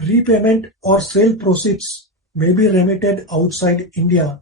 Repayment or sale proceeds may be remitted outside India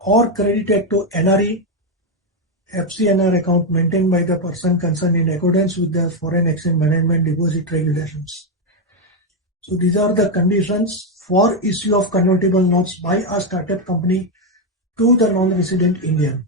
or credited to NRE FCNR account maintained by the person concerned in accordance with the Foreign Exchange Management Deposit Regulations. So these are the conditions for issue of convertible notes by a startup company to the non-resident Indian.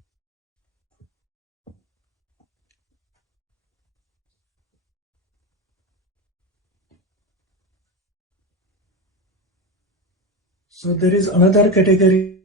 So there is another category,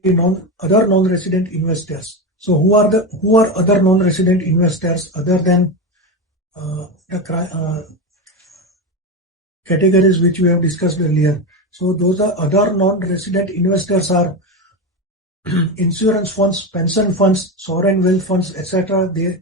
other non-resident investors. So who are other non-resident investors other than the categories which we have discussed earlier? So those are other non-resident investors are insurance funds, pension funds, sovereign wealth funds, etc. They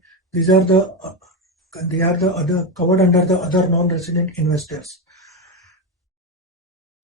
are the other covered under the other non-resident investors.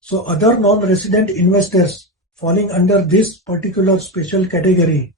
So other non-resident investors falling under this particular special category,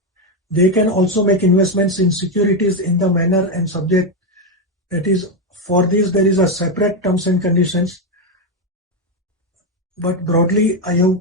they can also make investments in securities in the manner and subject, that is, for this there is a separate terms and conditions, but broadly I have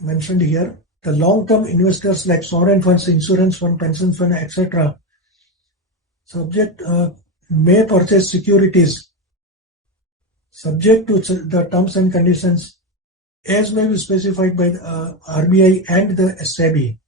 mentioned here. The long-term investors like sovereign funds, insurance fund, pension fund, etc. May purchase securities subject to the terms and conditions as may be specified by the RBI and the SEBI.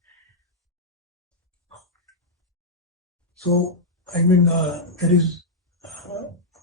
So, I mean, there is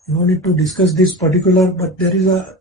no need to discuss this particular, but there is a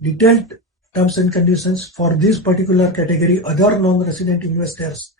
detailed terms and conditions for this particular category. Other non-resident investors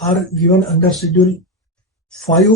are given under Schedule 5,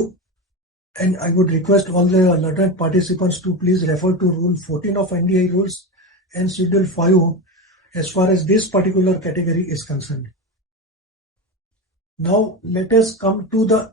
and I would request all the alternate participants to please refer to Rule 14 of NDI rules and Schedule 5 as far as this particular category is concerned. Now let us come to the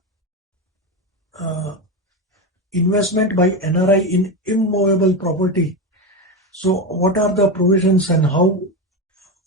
investment by NRI in immovable property. So what are the provisions and how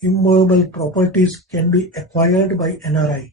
immovable properties can be acquired by NRI?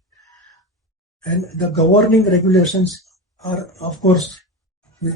And the governing regulations are of course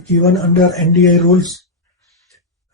given under NDI rules,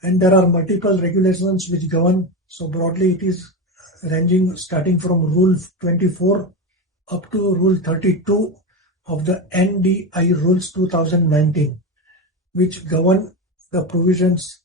and there are multiple regulations which govern. So broadly it is ranging starting from Rule 24 up to Rule 32 of the NDI rules 2019, which govern the provisions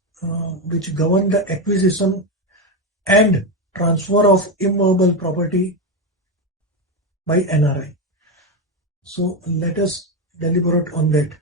which govern the acquisition and transfer of immovable property by NRI. So let us deliberate on that.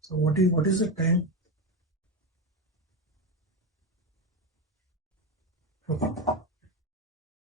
So what is the time?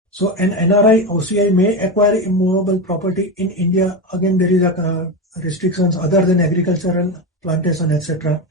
So an NRI OCI may acquire immovable property in India. Again, there is a restrictions other than agricultural, plantation, etc.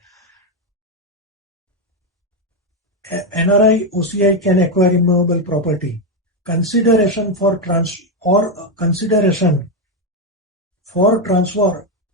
NRI OCI can acquire immovable property. Consideration for transfer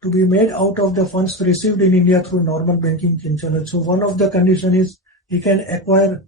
to be made out of the funds received in India through normal banking channel. So one of the condition is he can acquire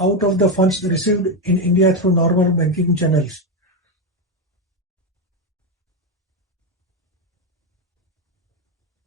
out of the funds received in India through normal banking channels.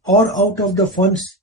Or out of the funds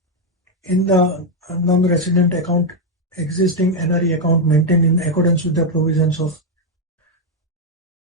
in the non-resident account, existing NRE account maintained in accordance with the provisions of.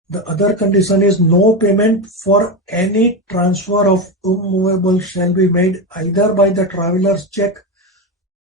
The other condition is no payment for any transfer of immovable shall be made either by the traveler's check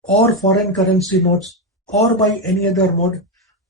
or foreign currency notes or by any other mode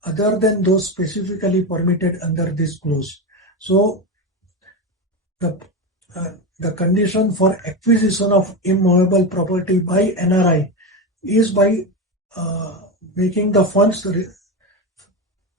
other than those specifically permitted under this clause. So the condition for acquisition of immovable property by NRI is by making the funds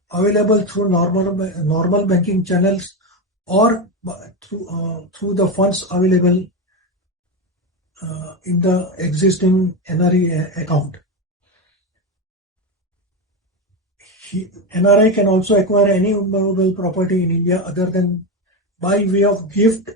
available through normal banking channels or through the funds available in the existing NRE account. NRI can also acquire any immovable property in India other than by way of gift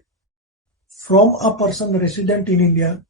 from a person resident in India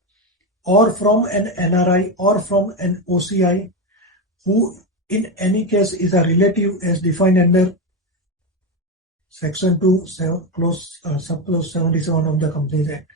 or from an NRI or from an OCI, who in any case is a relative as defined under Section 2, subclause 77 of the Companies Act.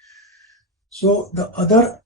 So the other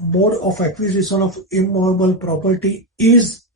mode of acquisition of immovable property is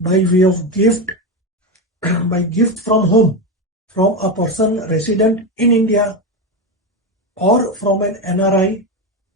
by way of gift. By gift from whom? From a person resident in India, or from an NRI,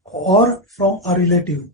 or from a relative.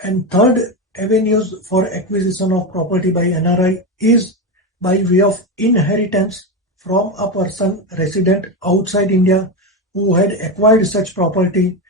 And third avenues for acquisition of property by NRI is by way of inheritance from a person resident outside India who had acquired such property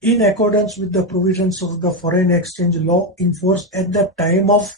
in accordance with the provisions of the foreign exchange law in force at the time of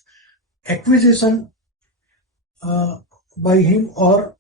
acquisition by him, or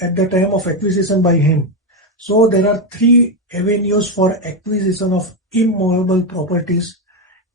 at the time of acquisition by him. So there are three avenues for acquisition of immovable properties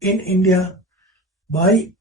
in India by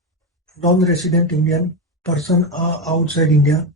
non-resident Indian person outside India.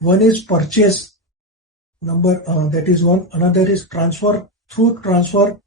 One is purchase, that is one. Another is transfer, through transfer,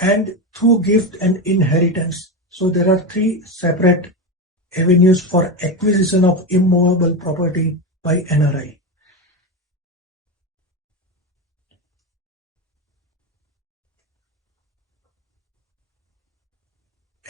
and through gift and inheritance. So there are three separate avenues for acquisition of immovable property by NRI.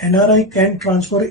NRI can transfer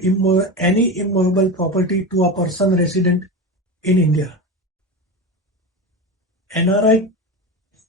any immovable property to a person resident in India. NRI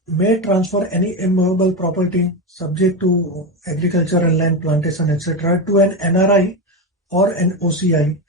may transfer any immovable property subject to agricultural land, plantation, etc. to an NRI or an OCI.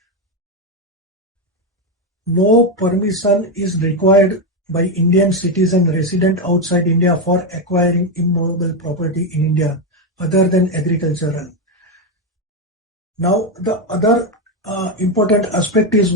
No permission is required by Indian citizen resident outside India for acquiring immovable property in India other than agricultural. Now, the other important aspect is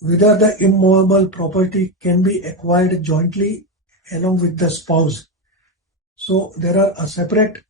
whether the immovable property can be acquired jointly along with the spouse. So there are separate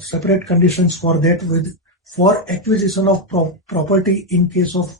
separate conditions for that, for acquisition of property in case of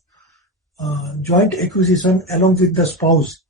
joint acquisition along with the spouse.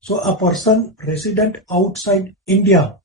So a person resident outside India,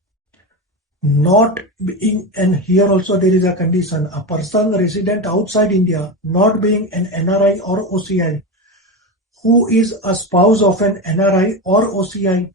not being, and here also there is a condition, a person resident outside India, not being an NRI or OCI, who is a spouse of an NRI or OCI,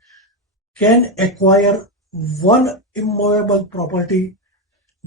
can acquire one immovable property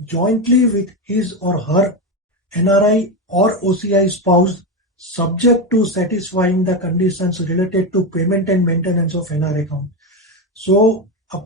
jointly with his or her NRI or OCI spouse, subject to satisfying the conditions related to payment and maintenance of NRE account. So a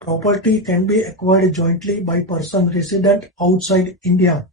property can be acquired jointly by person resident outside India.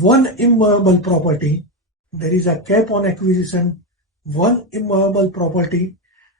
One immovable property, there is a cap on acquisition, one immovable property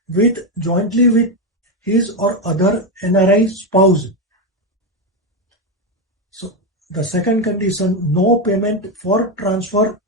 with jointly with his or other NRI spouse. So the second condition, no payment for transfer,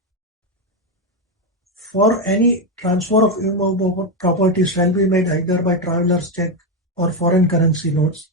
for any transfer of immovable property shall be made either by traveler's check or foreign currency notes.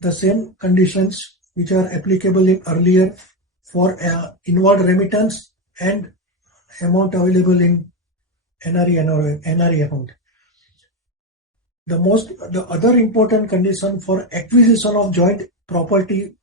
The same conditions which are applicable in earlier for inward remittance and amount available in NRE account. The other important condition for acquisition of joint property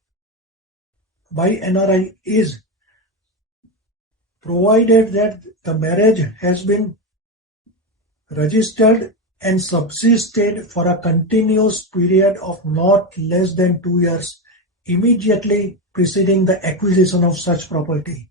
by NRI is provided that the marriage has been registered and subsisted for a continuous period of not less than 2 years immediately preceding the acquisition of such property.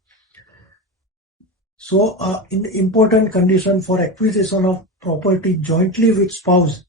So an important condition for acquisition of property jointly with spouse,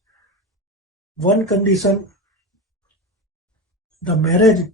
one condition, the marriage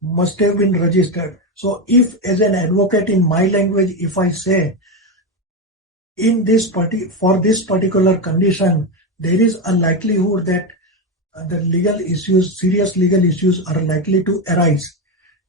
must have been registered. So if, as an advocate in my language, if I say in this for this particular condition, there is a likelihood that the legal issues, serious legal issues are likely to arise,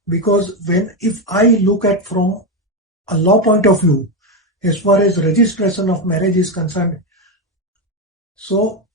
because if I look at from a law point of view, as far as registration of marriage is concerned, so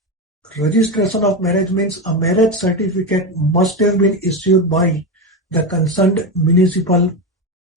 registration of marriage means a marriage certificate must have been issued by the concerned municipal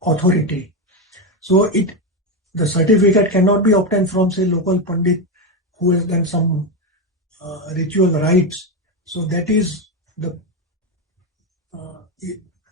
authority. So the certificate cannot be obtained from, say, local pandit who has done some ritual rites. So that is the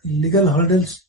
legal hurdles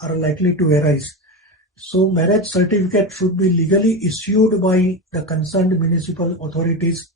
are likely to arise. So marriage certificate should be legally issued by the concerned municipal authorities,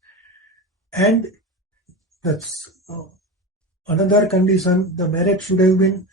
and that's another condition. The marriage should have been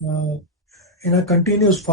for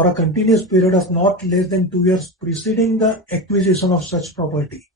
a continuous period of not less than 2 years preceding the acquisition of such property.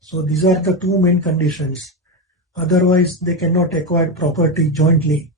So these are the two main conditions. Otherwise, they cannot acquire property jointly.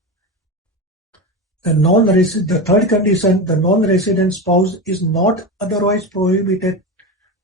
The third condition, the non-resident spouse is not otherwise prohibited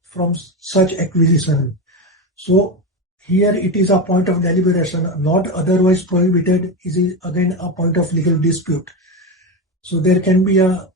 from such acquisition. So here it is a point of deliberation. Not otherwise prohibited is again a point of legal dispute. So there can be a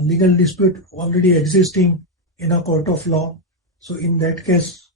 legal dispute already existing in a court of law. So in that case,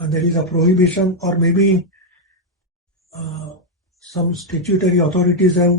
there is a prohibition, or maybe some statutory authorities have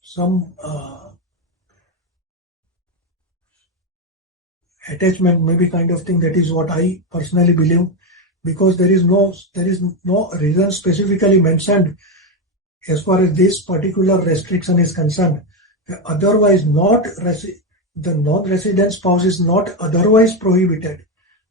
some attachment, maybe kind of thing. That is what I personally believe, because there is no reason specifically mentioned as far as this particular restriction is concerned. Otherwise, the non-resident spouse is not otherwise prohibited.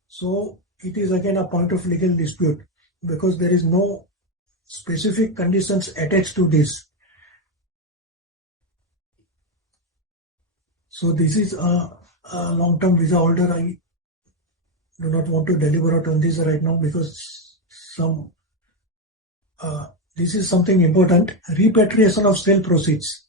So it is again a point of legal dispute, because there is no specific conditions attached to this. So this is a long-term visa holder. I do not want to deliberate on this right now, because this is something important. Repatriation of sale proceeds.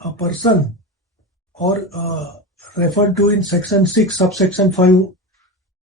A person, or referred to in section 6 subsection 5.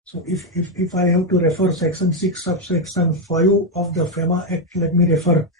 So if I have to refer section 6 subsection 5 of the FEMA Act, let me refer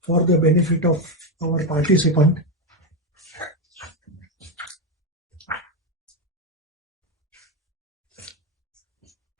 for the benefit of our participant.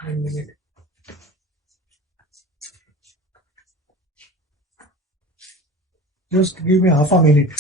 One minute. Just give me half a minute.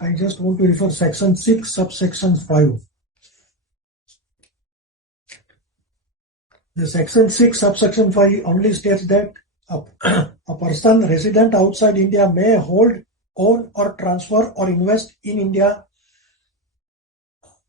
I just want to refer section 6 subsection 5. The section 6 subsection 5 only states that a person resident outside India may hold, own, or transfer or invest in India,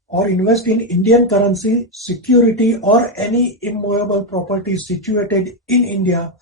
or invest in Indian currency, security, or any immovable property situated in India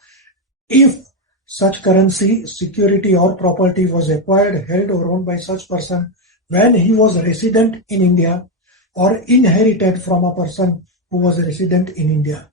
if such currency, security, or property was acquired, held, or owned by such person when he was resident in India, or inherited from a person who was a resident in India.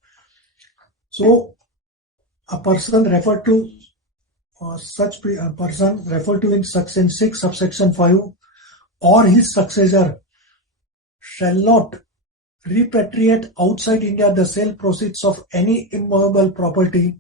So a person referred to in section 6 subsection 5 or his successor shall not repatriate outside India the sale proceeds of any immovable property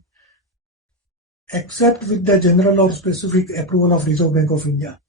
except with the general or specific approval of Reserve Bank of India.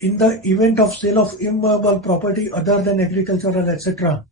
In the event of sale of immovable property other than agricultural, etc.,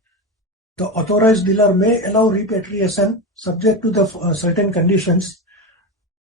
the authorized dealer may allow repatriation subject to the certain conditions.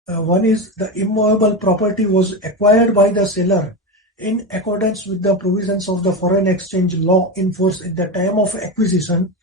One is the immovable property was acquired by the seller in accordance with the provisions of the foreign exchange law in force at the time of acquisition.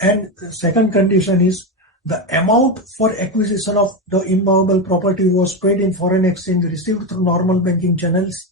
And the second condition is the amount for acquisition of the immovable property was paid in foreign exchange received through normal banking channels,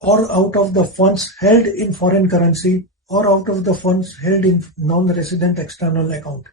or out of the funds held in foreign currency, or out of the funds held in non-resident external account.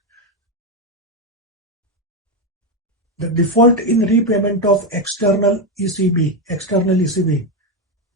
The default in repayment of external ECB.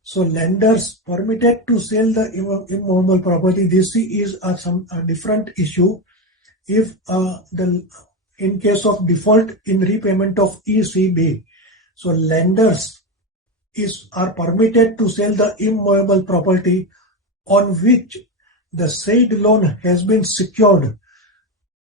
So lenders permitted to sell the immovable property. This is a different issue. If in case of default in repayment of ECB, so lenders are permitted to sell the immovable property on which the said loan has been secured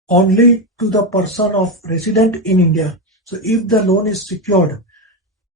only to the person of resident in India. So if the loan is secured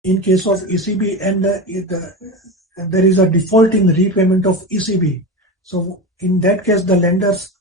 in case of ECB and there is a default in repayment of ECB, so in that case the lenders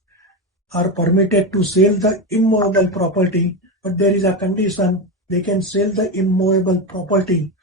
are permitted to sell the immovable property, but there is a condition: they can sell the immovable property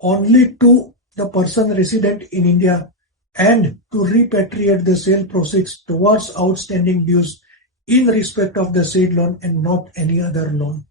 only to the person resident in India and to repatriate the sale proceeds towards outstanding dues in respect of the said loan and not any other loan.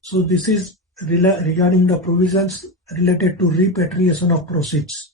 So this is regarding the provisions related to repatriation of proceeds.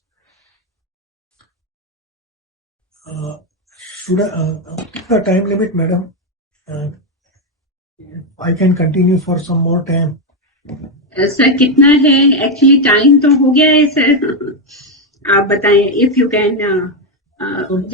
Should the time limit, madam? I can continue for some more time. Sir कितना है? Actually time तो हो गया है sir. आप बताएं if you can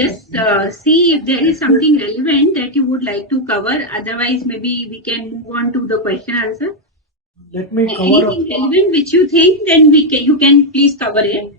just see if there is something relevant that you would like to cover. Otherwise, maybe we can move on to the question answer. Let me cover anything relevant which you think, then you can please cover it.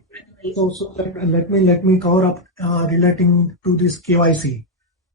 So let me cover up relating to this KYC.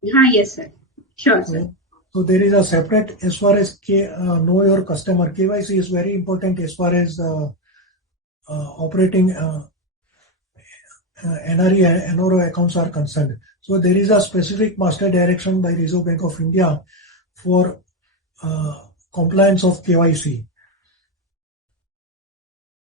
Yes, sir. Sure, sir. So there is a separate, as far as know your customer, KYC is very important as far as operating NRE and NRO accounts are concerned. So there is a specific master direction by Reserve Bank of India for compliance of KYC.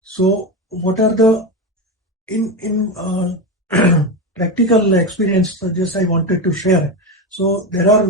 So what are the in practical experience just I wanted to share. So there are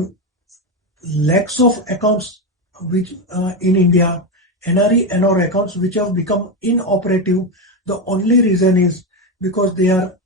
lakhs of accounts which in India, NRE and NRO accounts, which have become inoperative. The only reason is because they are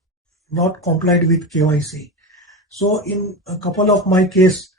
not complied with KYC. So in a couple of my case,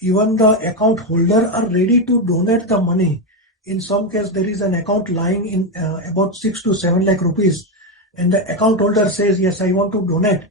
even the account holder are ready to donate the money. In some case, there is an account lying in about 6 to 7 lakh rupees, and the account holder says, yes, I want to donate.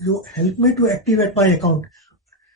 You help me to activate my account.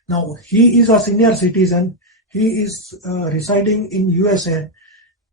Now, he is a senior citizen. He is residing in USA.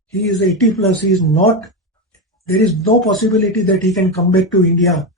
He is 80 plus. He is not, there is no possibility that he can come back to India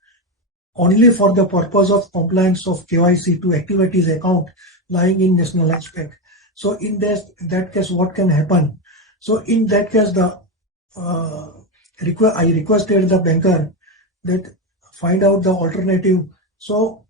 only for the purpose of compliance of KYC to activate his account lying in nationalized bank. So in that case, what can happen? So in that case, I requested the banker that find out the alternative. So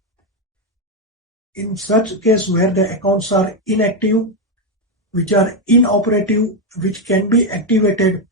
in such case where the accounts are inactive, which are inoperative, which can be activated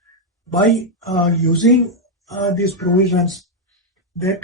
by using these provisions, that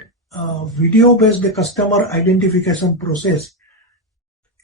video-based customer identification process.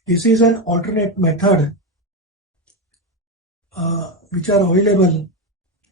This is an alternate method which are available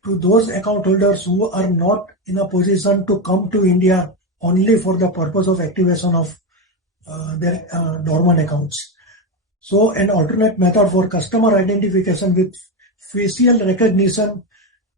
to those account holders who are not in a position to come to India only for the purpose of activation of their dormant accounts. So an alternate method for customer identification with facial recognition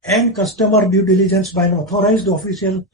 and customer due diligence by an authorized official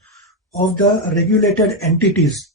of the regulated entities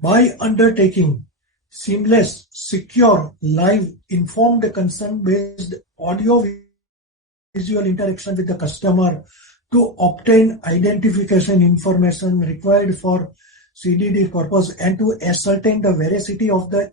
by undertaking seamless, secure, live, informed, consent-based audio-visual interaction with the customer to obtain identification information required for CDD purpose and to ascertain the veracity of the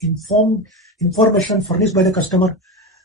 information furnished by the customer.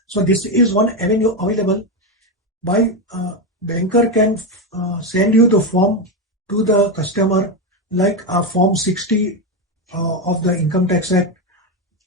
So this is one avenue available. By banker can send you the form to the customer, like a form 60 of the Income Tax Act,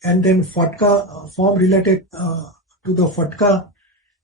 and then FATCA form related to the FATCA,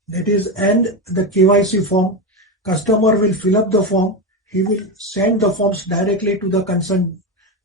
that is, and the KYC form. Customer will fill up the form. He will send the forms directly to the concerned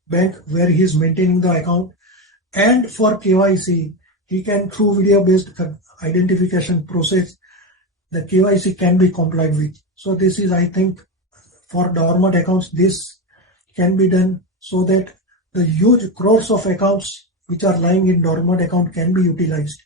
bank where he is maintaining the account. And for KYC, he can, through video-based identification process, the KYC can be complied with. So this is, I think, for dormant accounts, this can be done so that the huge crores of accounts which are lying in dormant account can be utilized.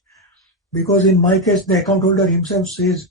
Because in my case, the account holder himself says,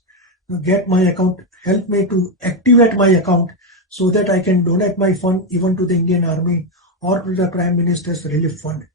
get my account, help me to activate my account so that I can donate my fund even to the Indian Army or to the Prime Minister's Relief Fund.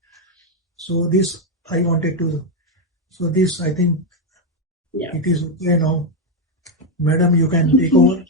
So this I wanted to, so this I think it is okay now. Madam, you can take over.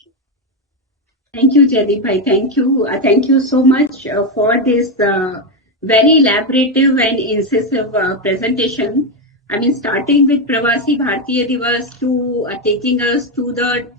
Thank you, Jaideep bhai. Thank you. Thank you so much for this very elaborative and incisive presentation. I mean, starting with Pravasi Bharatiya Divas to taking us to the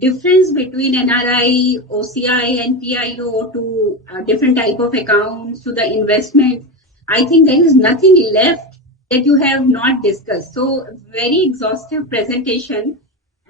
difference between NRI, OCI and PIO, to different type of accounts, to the investment. I think there is nothing left that you have not discussed. So very exhaustive presentation.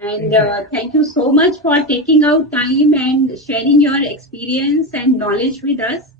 And thank you so much for taking out time and sharing your experience and knowledge with us.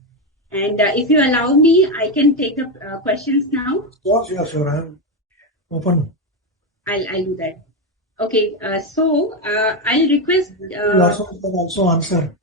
And if you allow me, I can take the questions now. Sure. I'm open. I'll do that. Okay. So I'll request. Also answer.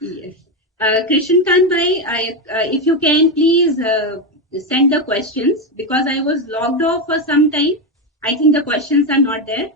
Yes. Krishan Bhai, if you can please send the questions, because I was logged off for some time. I think the questions are not there.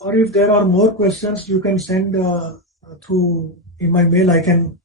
Or if there are more questions, you can send through in my mail. I can.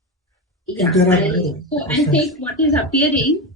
Yeah. I'll take what is appearing.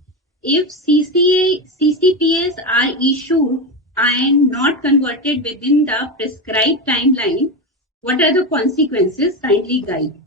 If CCPs are issued and not converted within the prescribed timeline, what are the consequences? Kindly guide.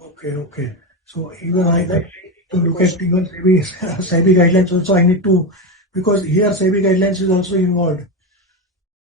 Okay. So even I like to look at even SEBI guidelines also. I need to, because here SEBI guidelines is also involved.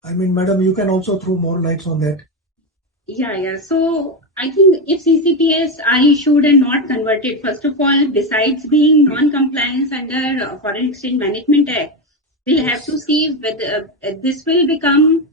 I mean, madam, you can also throw more lights on that. Yeah. So I think if CCPs are issued and not converted, first of all, besides being non-compliance under Foreign Exchange Management Act, we'll have to see whether this will become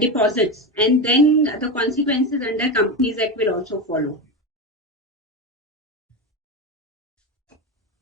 deposits, and then the consequences under Companies Act will also follow.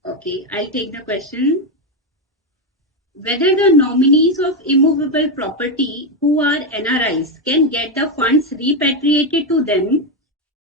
Okay, I'll take the question. Whether the nominees of immovable property who are NRIs can get the funds repatriated to them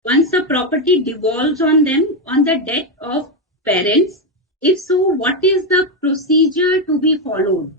once the property devolves on them on the death of parents. If so, what is the procedure to be followed?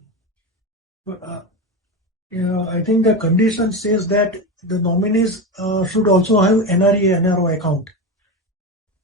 I think the condition says that the nominees should also have NRE NRO account.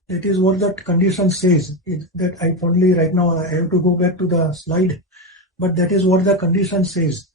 That is what that condition says. That I only right now I have to go back to the slide, but that is what the condition says.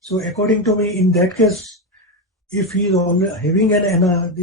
So according to me, in that case, if he is having an NRE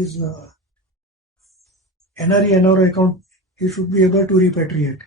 NRO account, he should be able to repatriate.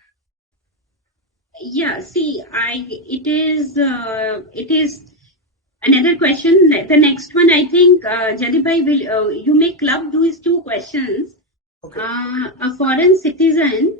Yeah, see, it is another question. The next one, I think, Jadip bhai, you may club these two questions. Okay. A foreign citizen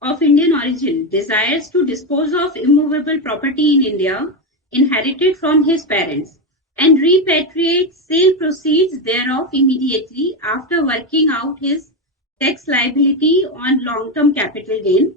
of Indian origin desires to dispose of immovable property in India inherited from his parents and repatriate sale proceeds thereof immediately after working out his tax liability on long-term capital gain.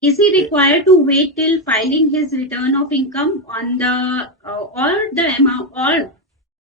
Is he required to wait till filing his return of income on the or the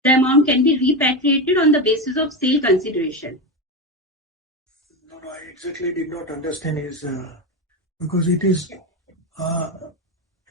amount can be repatriated on the basis of sale consideration? No, I exactly did not understand his because it is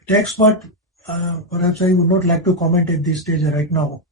tax part. Perhaps I would not like to comment at this stage right now.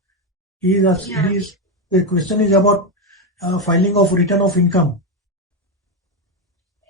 The question is about filing of return of income.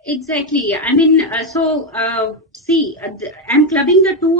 Exactly. I mean, see, I'm clubbing the two.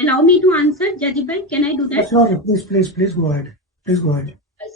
Allow me to answer, Jadibhai. Can I do that? Sure. Please go ahead.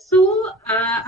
So,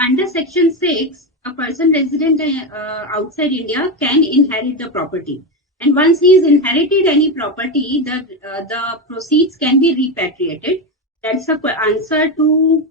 under Section 6, a person resident outside India can inherit the property. And once he has inherited any property, the proceeds can be repatriated. That's the answer to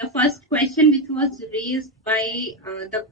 the first question, which was raised by the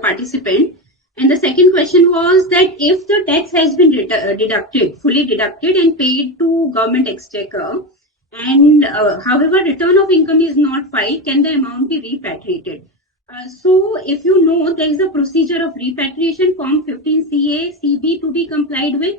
participant. And the second question was that if the tax has been fully deducted and paid to government exchequer, and however return of income is not filed, can the amount be repatriated? So if you know, there is a procedure of repatriation, form 15CA CB to be complied with,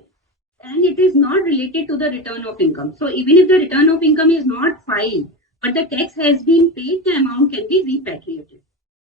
and it is not related to the return of income. So even if the return of income is not filed, but the tax has been paid, the amount can be repatriated.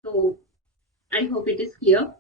So I hope it is clear.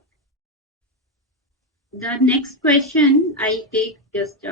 The next question I take just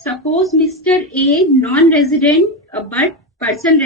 suppose Mr. A, non-resident but person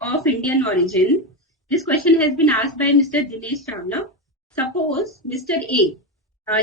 of Indian origin. This question has been asked by Mr. Dinesh Chawla. Suppose Mr. A,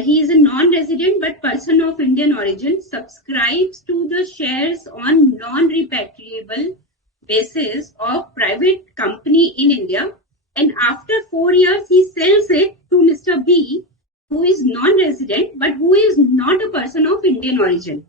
he is a non-resident but person of Indian origin, subscribes to the shares on non-repatriable basis of private company in India, and after 4 years he sells it to Mr. B, who is non-resident but who is not a person of Indian origin.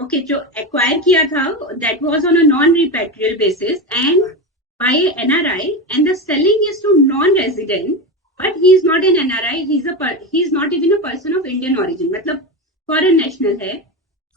Okay, जो acquire किया था, that was on a non-repatriable basis and by NRI, and the selling is to non-resident but he is not an NRI. He's not even a person of Indian origin. मतलब foreign national है.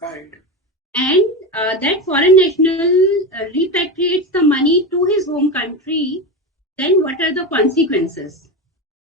Right. And that foreign national repatriates the money to his home country. Then what are the consequences?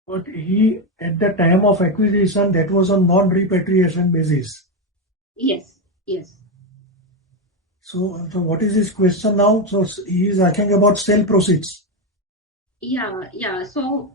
But he, at the time of acquisition, that was on non-repatriation basis. Yes, yes. So what is his question now? So he is asking about sale proceeds. Yeah. So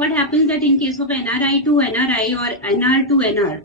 what happens that in case of NRI to NRI or NR to NR,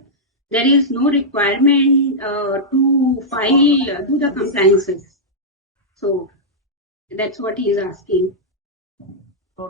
there is no requirement to file, do the compliances. So that's what he is asking.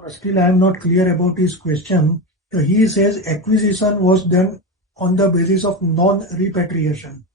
Still, I am not clear about his question. So he says acquisition was done on the basis of non-repatriation.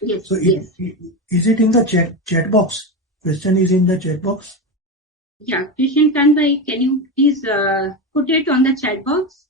Yes. So yes. Is it in the chat box? Question is in the chat box. Yeah, Krishan Kanbhai, can you please put it on the chat box?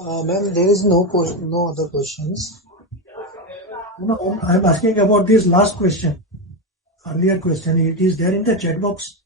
Ma'am, there is no other questions. No, I'm asking about this last question. Earlier question. It is there in the chat box.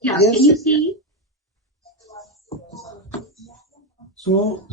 Yeah, Yes, can you sir. see? So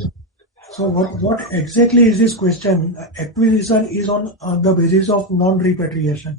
what exactly is this question? Acquisition is on the basis of non-repatriation.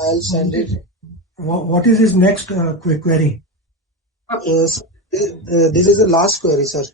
I'll send it. What is his next query? Okay. This is the last query, sir.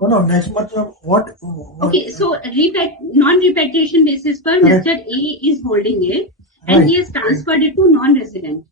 No, next month, what? Okay, so non-repatriation basis per Correct. Mr. A is holding it and Right. he has transferred it to non-resident.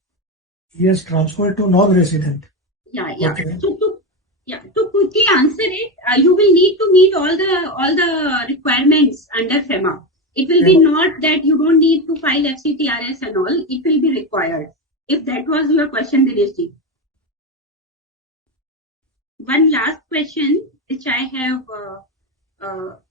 He has transferred to non-resident. Yeah. Okay. So to quickly answer it, you will need to meet all the requirements under FEMA. It will be not that you don't need to file FCTRS and all. It will be required. If that was your question, Dineshji. One last question which I have.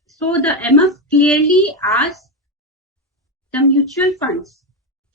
So the MF clearly asks the mutual funds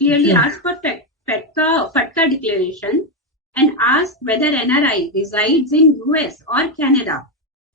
ask for FATCA declaration and ask whether NRI resides in US or Canada.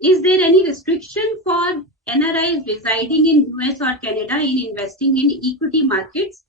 Is there any restriction for NRIs residing in US or Canada in investing in equity markets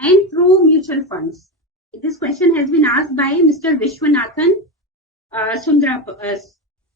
and through mutual funds? This question has been asked by Mr. Vishwanathan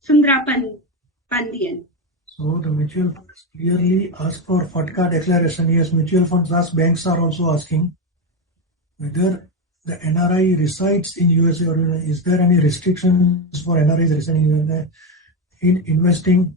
Sundrapandian. So the mutual funds clearly ask for FATCA declaration. Yes, mutual funds ask, banks are also asking whether the NRI resides in USA or is there any restrictions for NRIs residing in USA in investing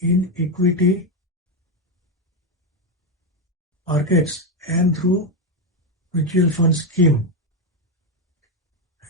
in equity markets and through mutual fund scheme.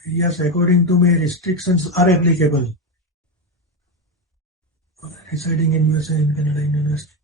Yes, according to me, restrictions are applicable. Residing in USA and Canada in investing.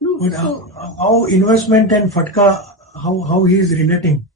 No, but how investment and FATCA, how he is relating?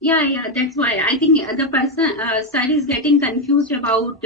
Yeah, that's why I think the person sir is getting confused about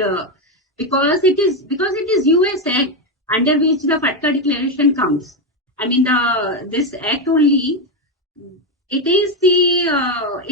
because it is US Act under which the FATCA declaration comes. I mean this Act only it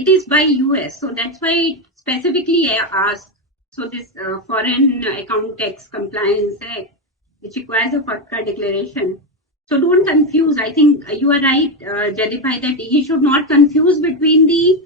is by US, so that's why it specifically asked. So this Foreign Account Tax Compliance Act, which requires a FATCA declaration. So don't confuse. I think you are right, Jadifai, that he should not confuse between the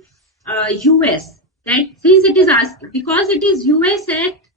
US. That since it is asked, because it is US Act,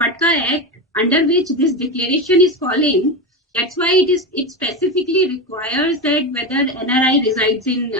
FATCA Act, under which this declaration is falling, that's why it specifically requires that whether NRI resides in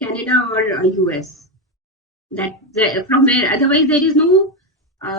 Canada or US. From where otherwise there is no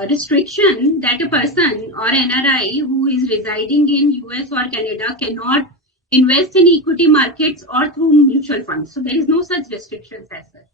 restriction that a person or NRI who is residing in US or Canada cannot invest in equity markets or through mutual funds. So there is no such restrictions as such.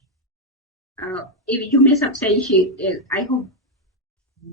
If you may substantiate, I hope.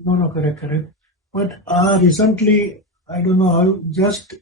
No, correct. But recently, I don't know how, just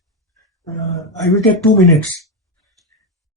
I will take 2 minutes.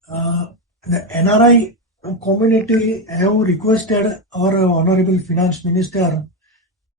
The NRI community have requested our Honorable Finance Minister,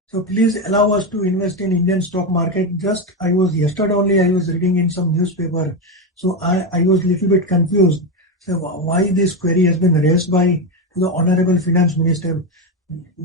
so please allow us to invest in Indian stock market. Yesterday only I was reading in some newspaper, so I was a little bit confused. So why this query has been raised by the Honorable Finance Minister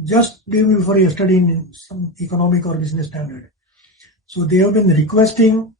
just day before yesterday in some economic or business standard. So they have been requesting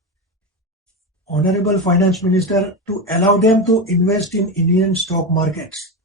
Honorable Finance Minister to allow them to invest in Indian stock markets.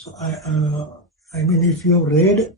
So I mean, if you have read,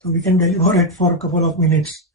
so we can deliver it for a couple of minutes.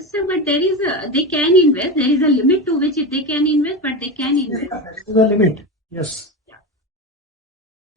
Sir, but they can invest. There is a limit to which they can invest, but they can invest. There is a limit. Yes. Yeah.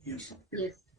Yes.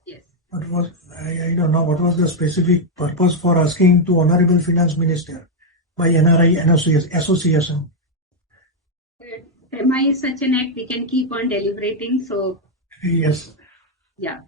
Yes. What was I don't know what was the specific purpose for asking to Honorable Finance Minister by NRI Association. FEMA is such an act we can keep on deliberating. So Yes. yeah.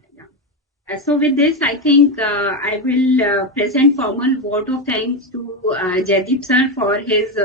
So with this, I think I will present formal vote of thanks to Jaideep sir for his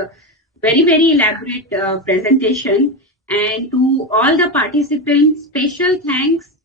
very, very elaborate presentation, and to all the participants, special thanks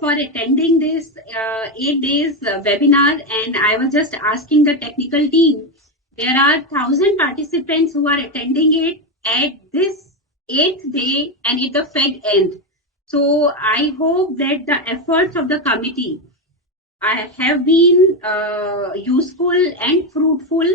for attending this 8 days webinar. And I was just asking the technical team, there are 1,000 participants who are attending it at this 8th day and at the Fed end. So I hope that the efforts of the committee have been useful and fruitful.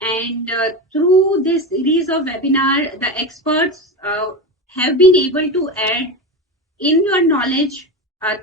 And through this series of webinar, the experts have been able to add in your knowledge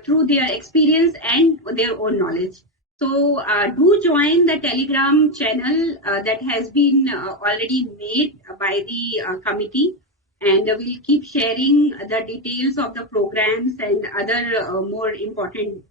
through their experience and their own knowledge. So do join the Telegram channel that has been already made by the committee. And we'll keep sharing the details of the programs and other more important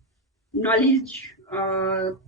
knowledge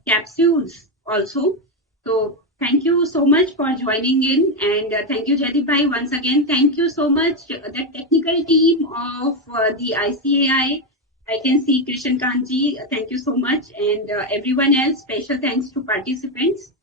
capsules also. So thank you so much for joining in, and thank you Jaideep bhai once again. Thank you so much the technical team of the ICAI. I can see Krishan Kanji. Thank you so much, and everyone else. Special thanks to participants.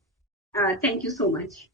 Thank you so much.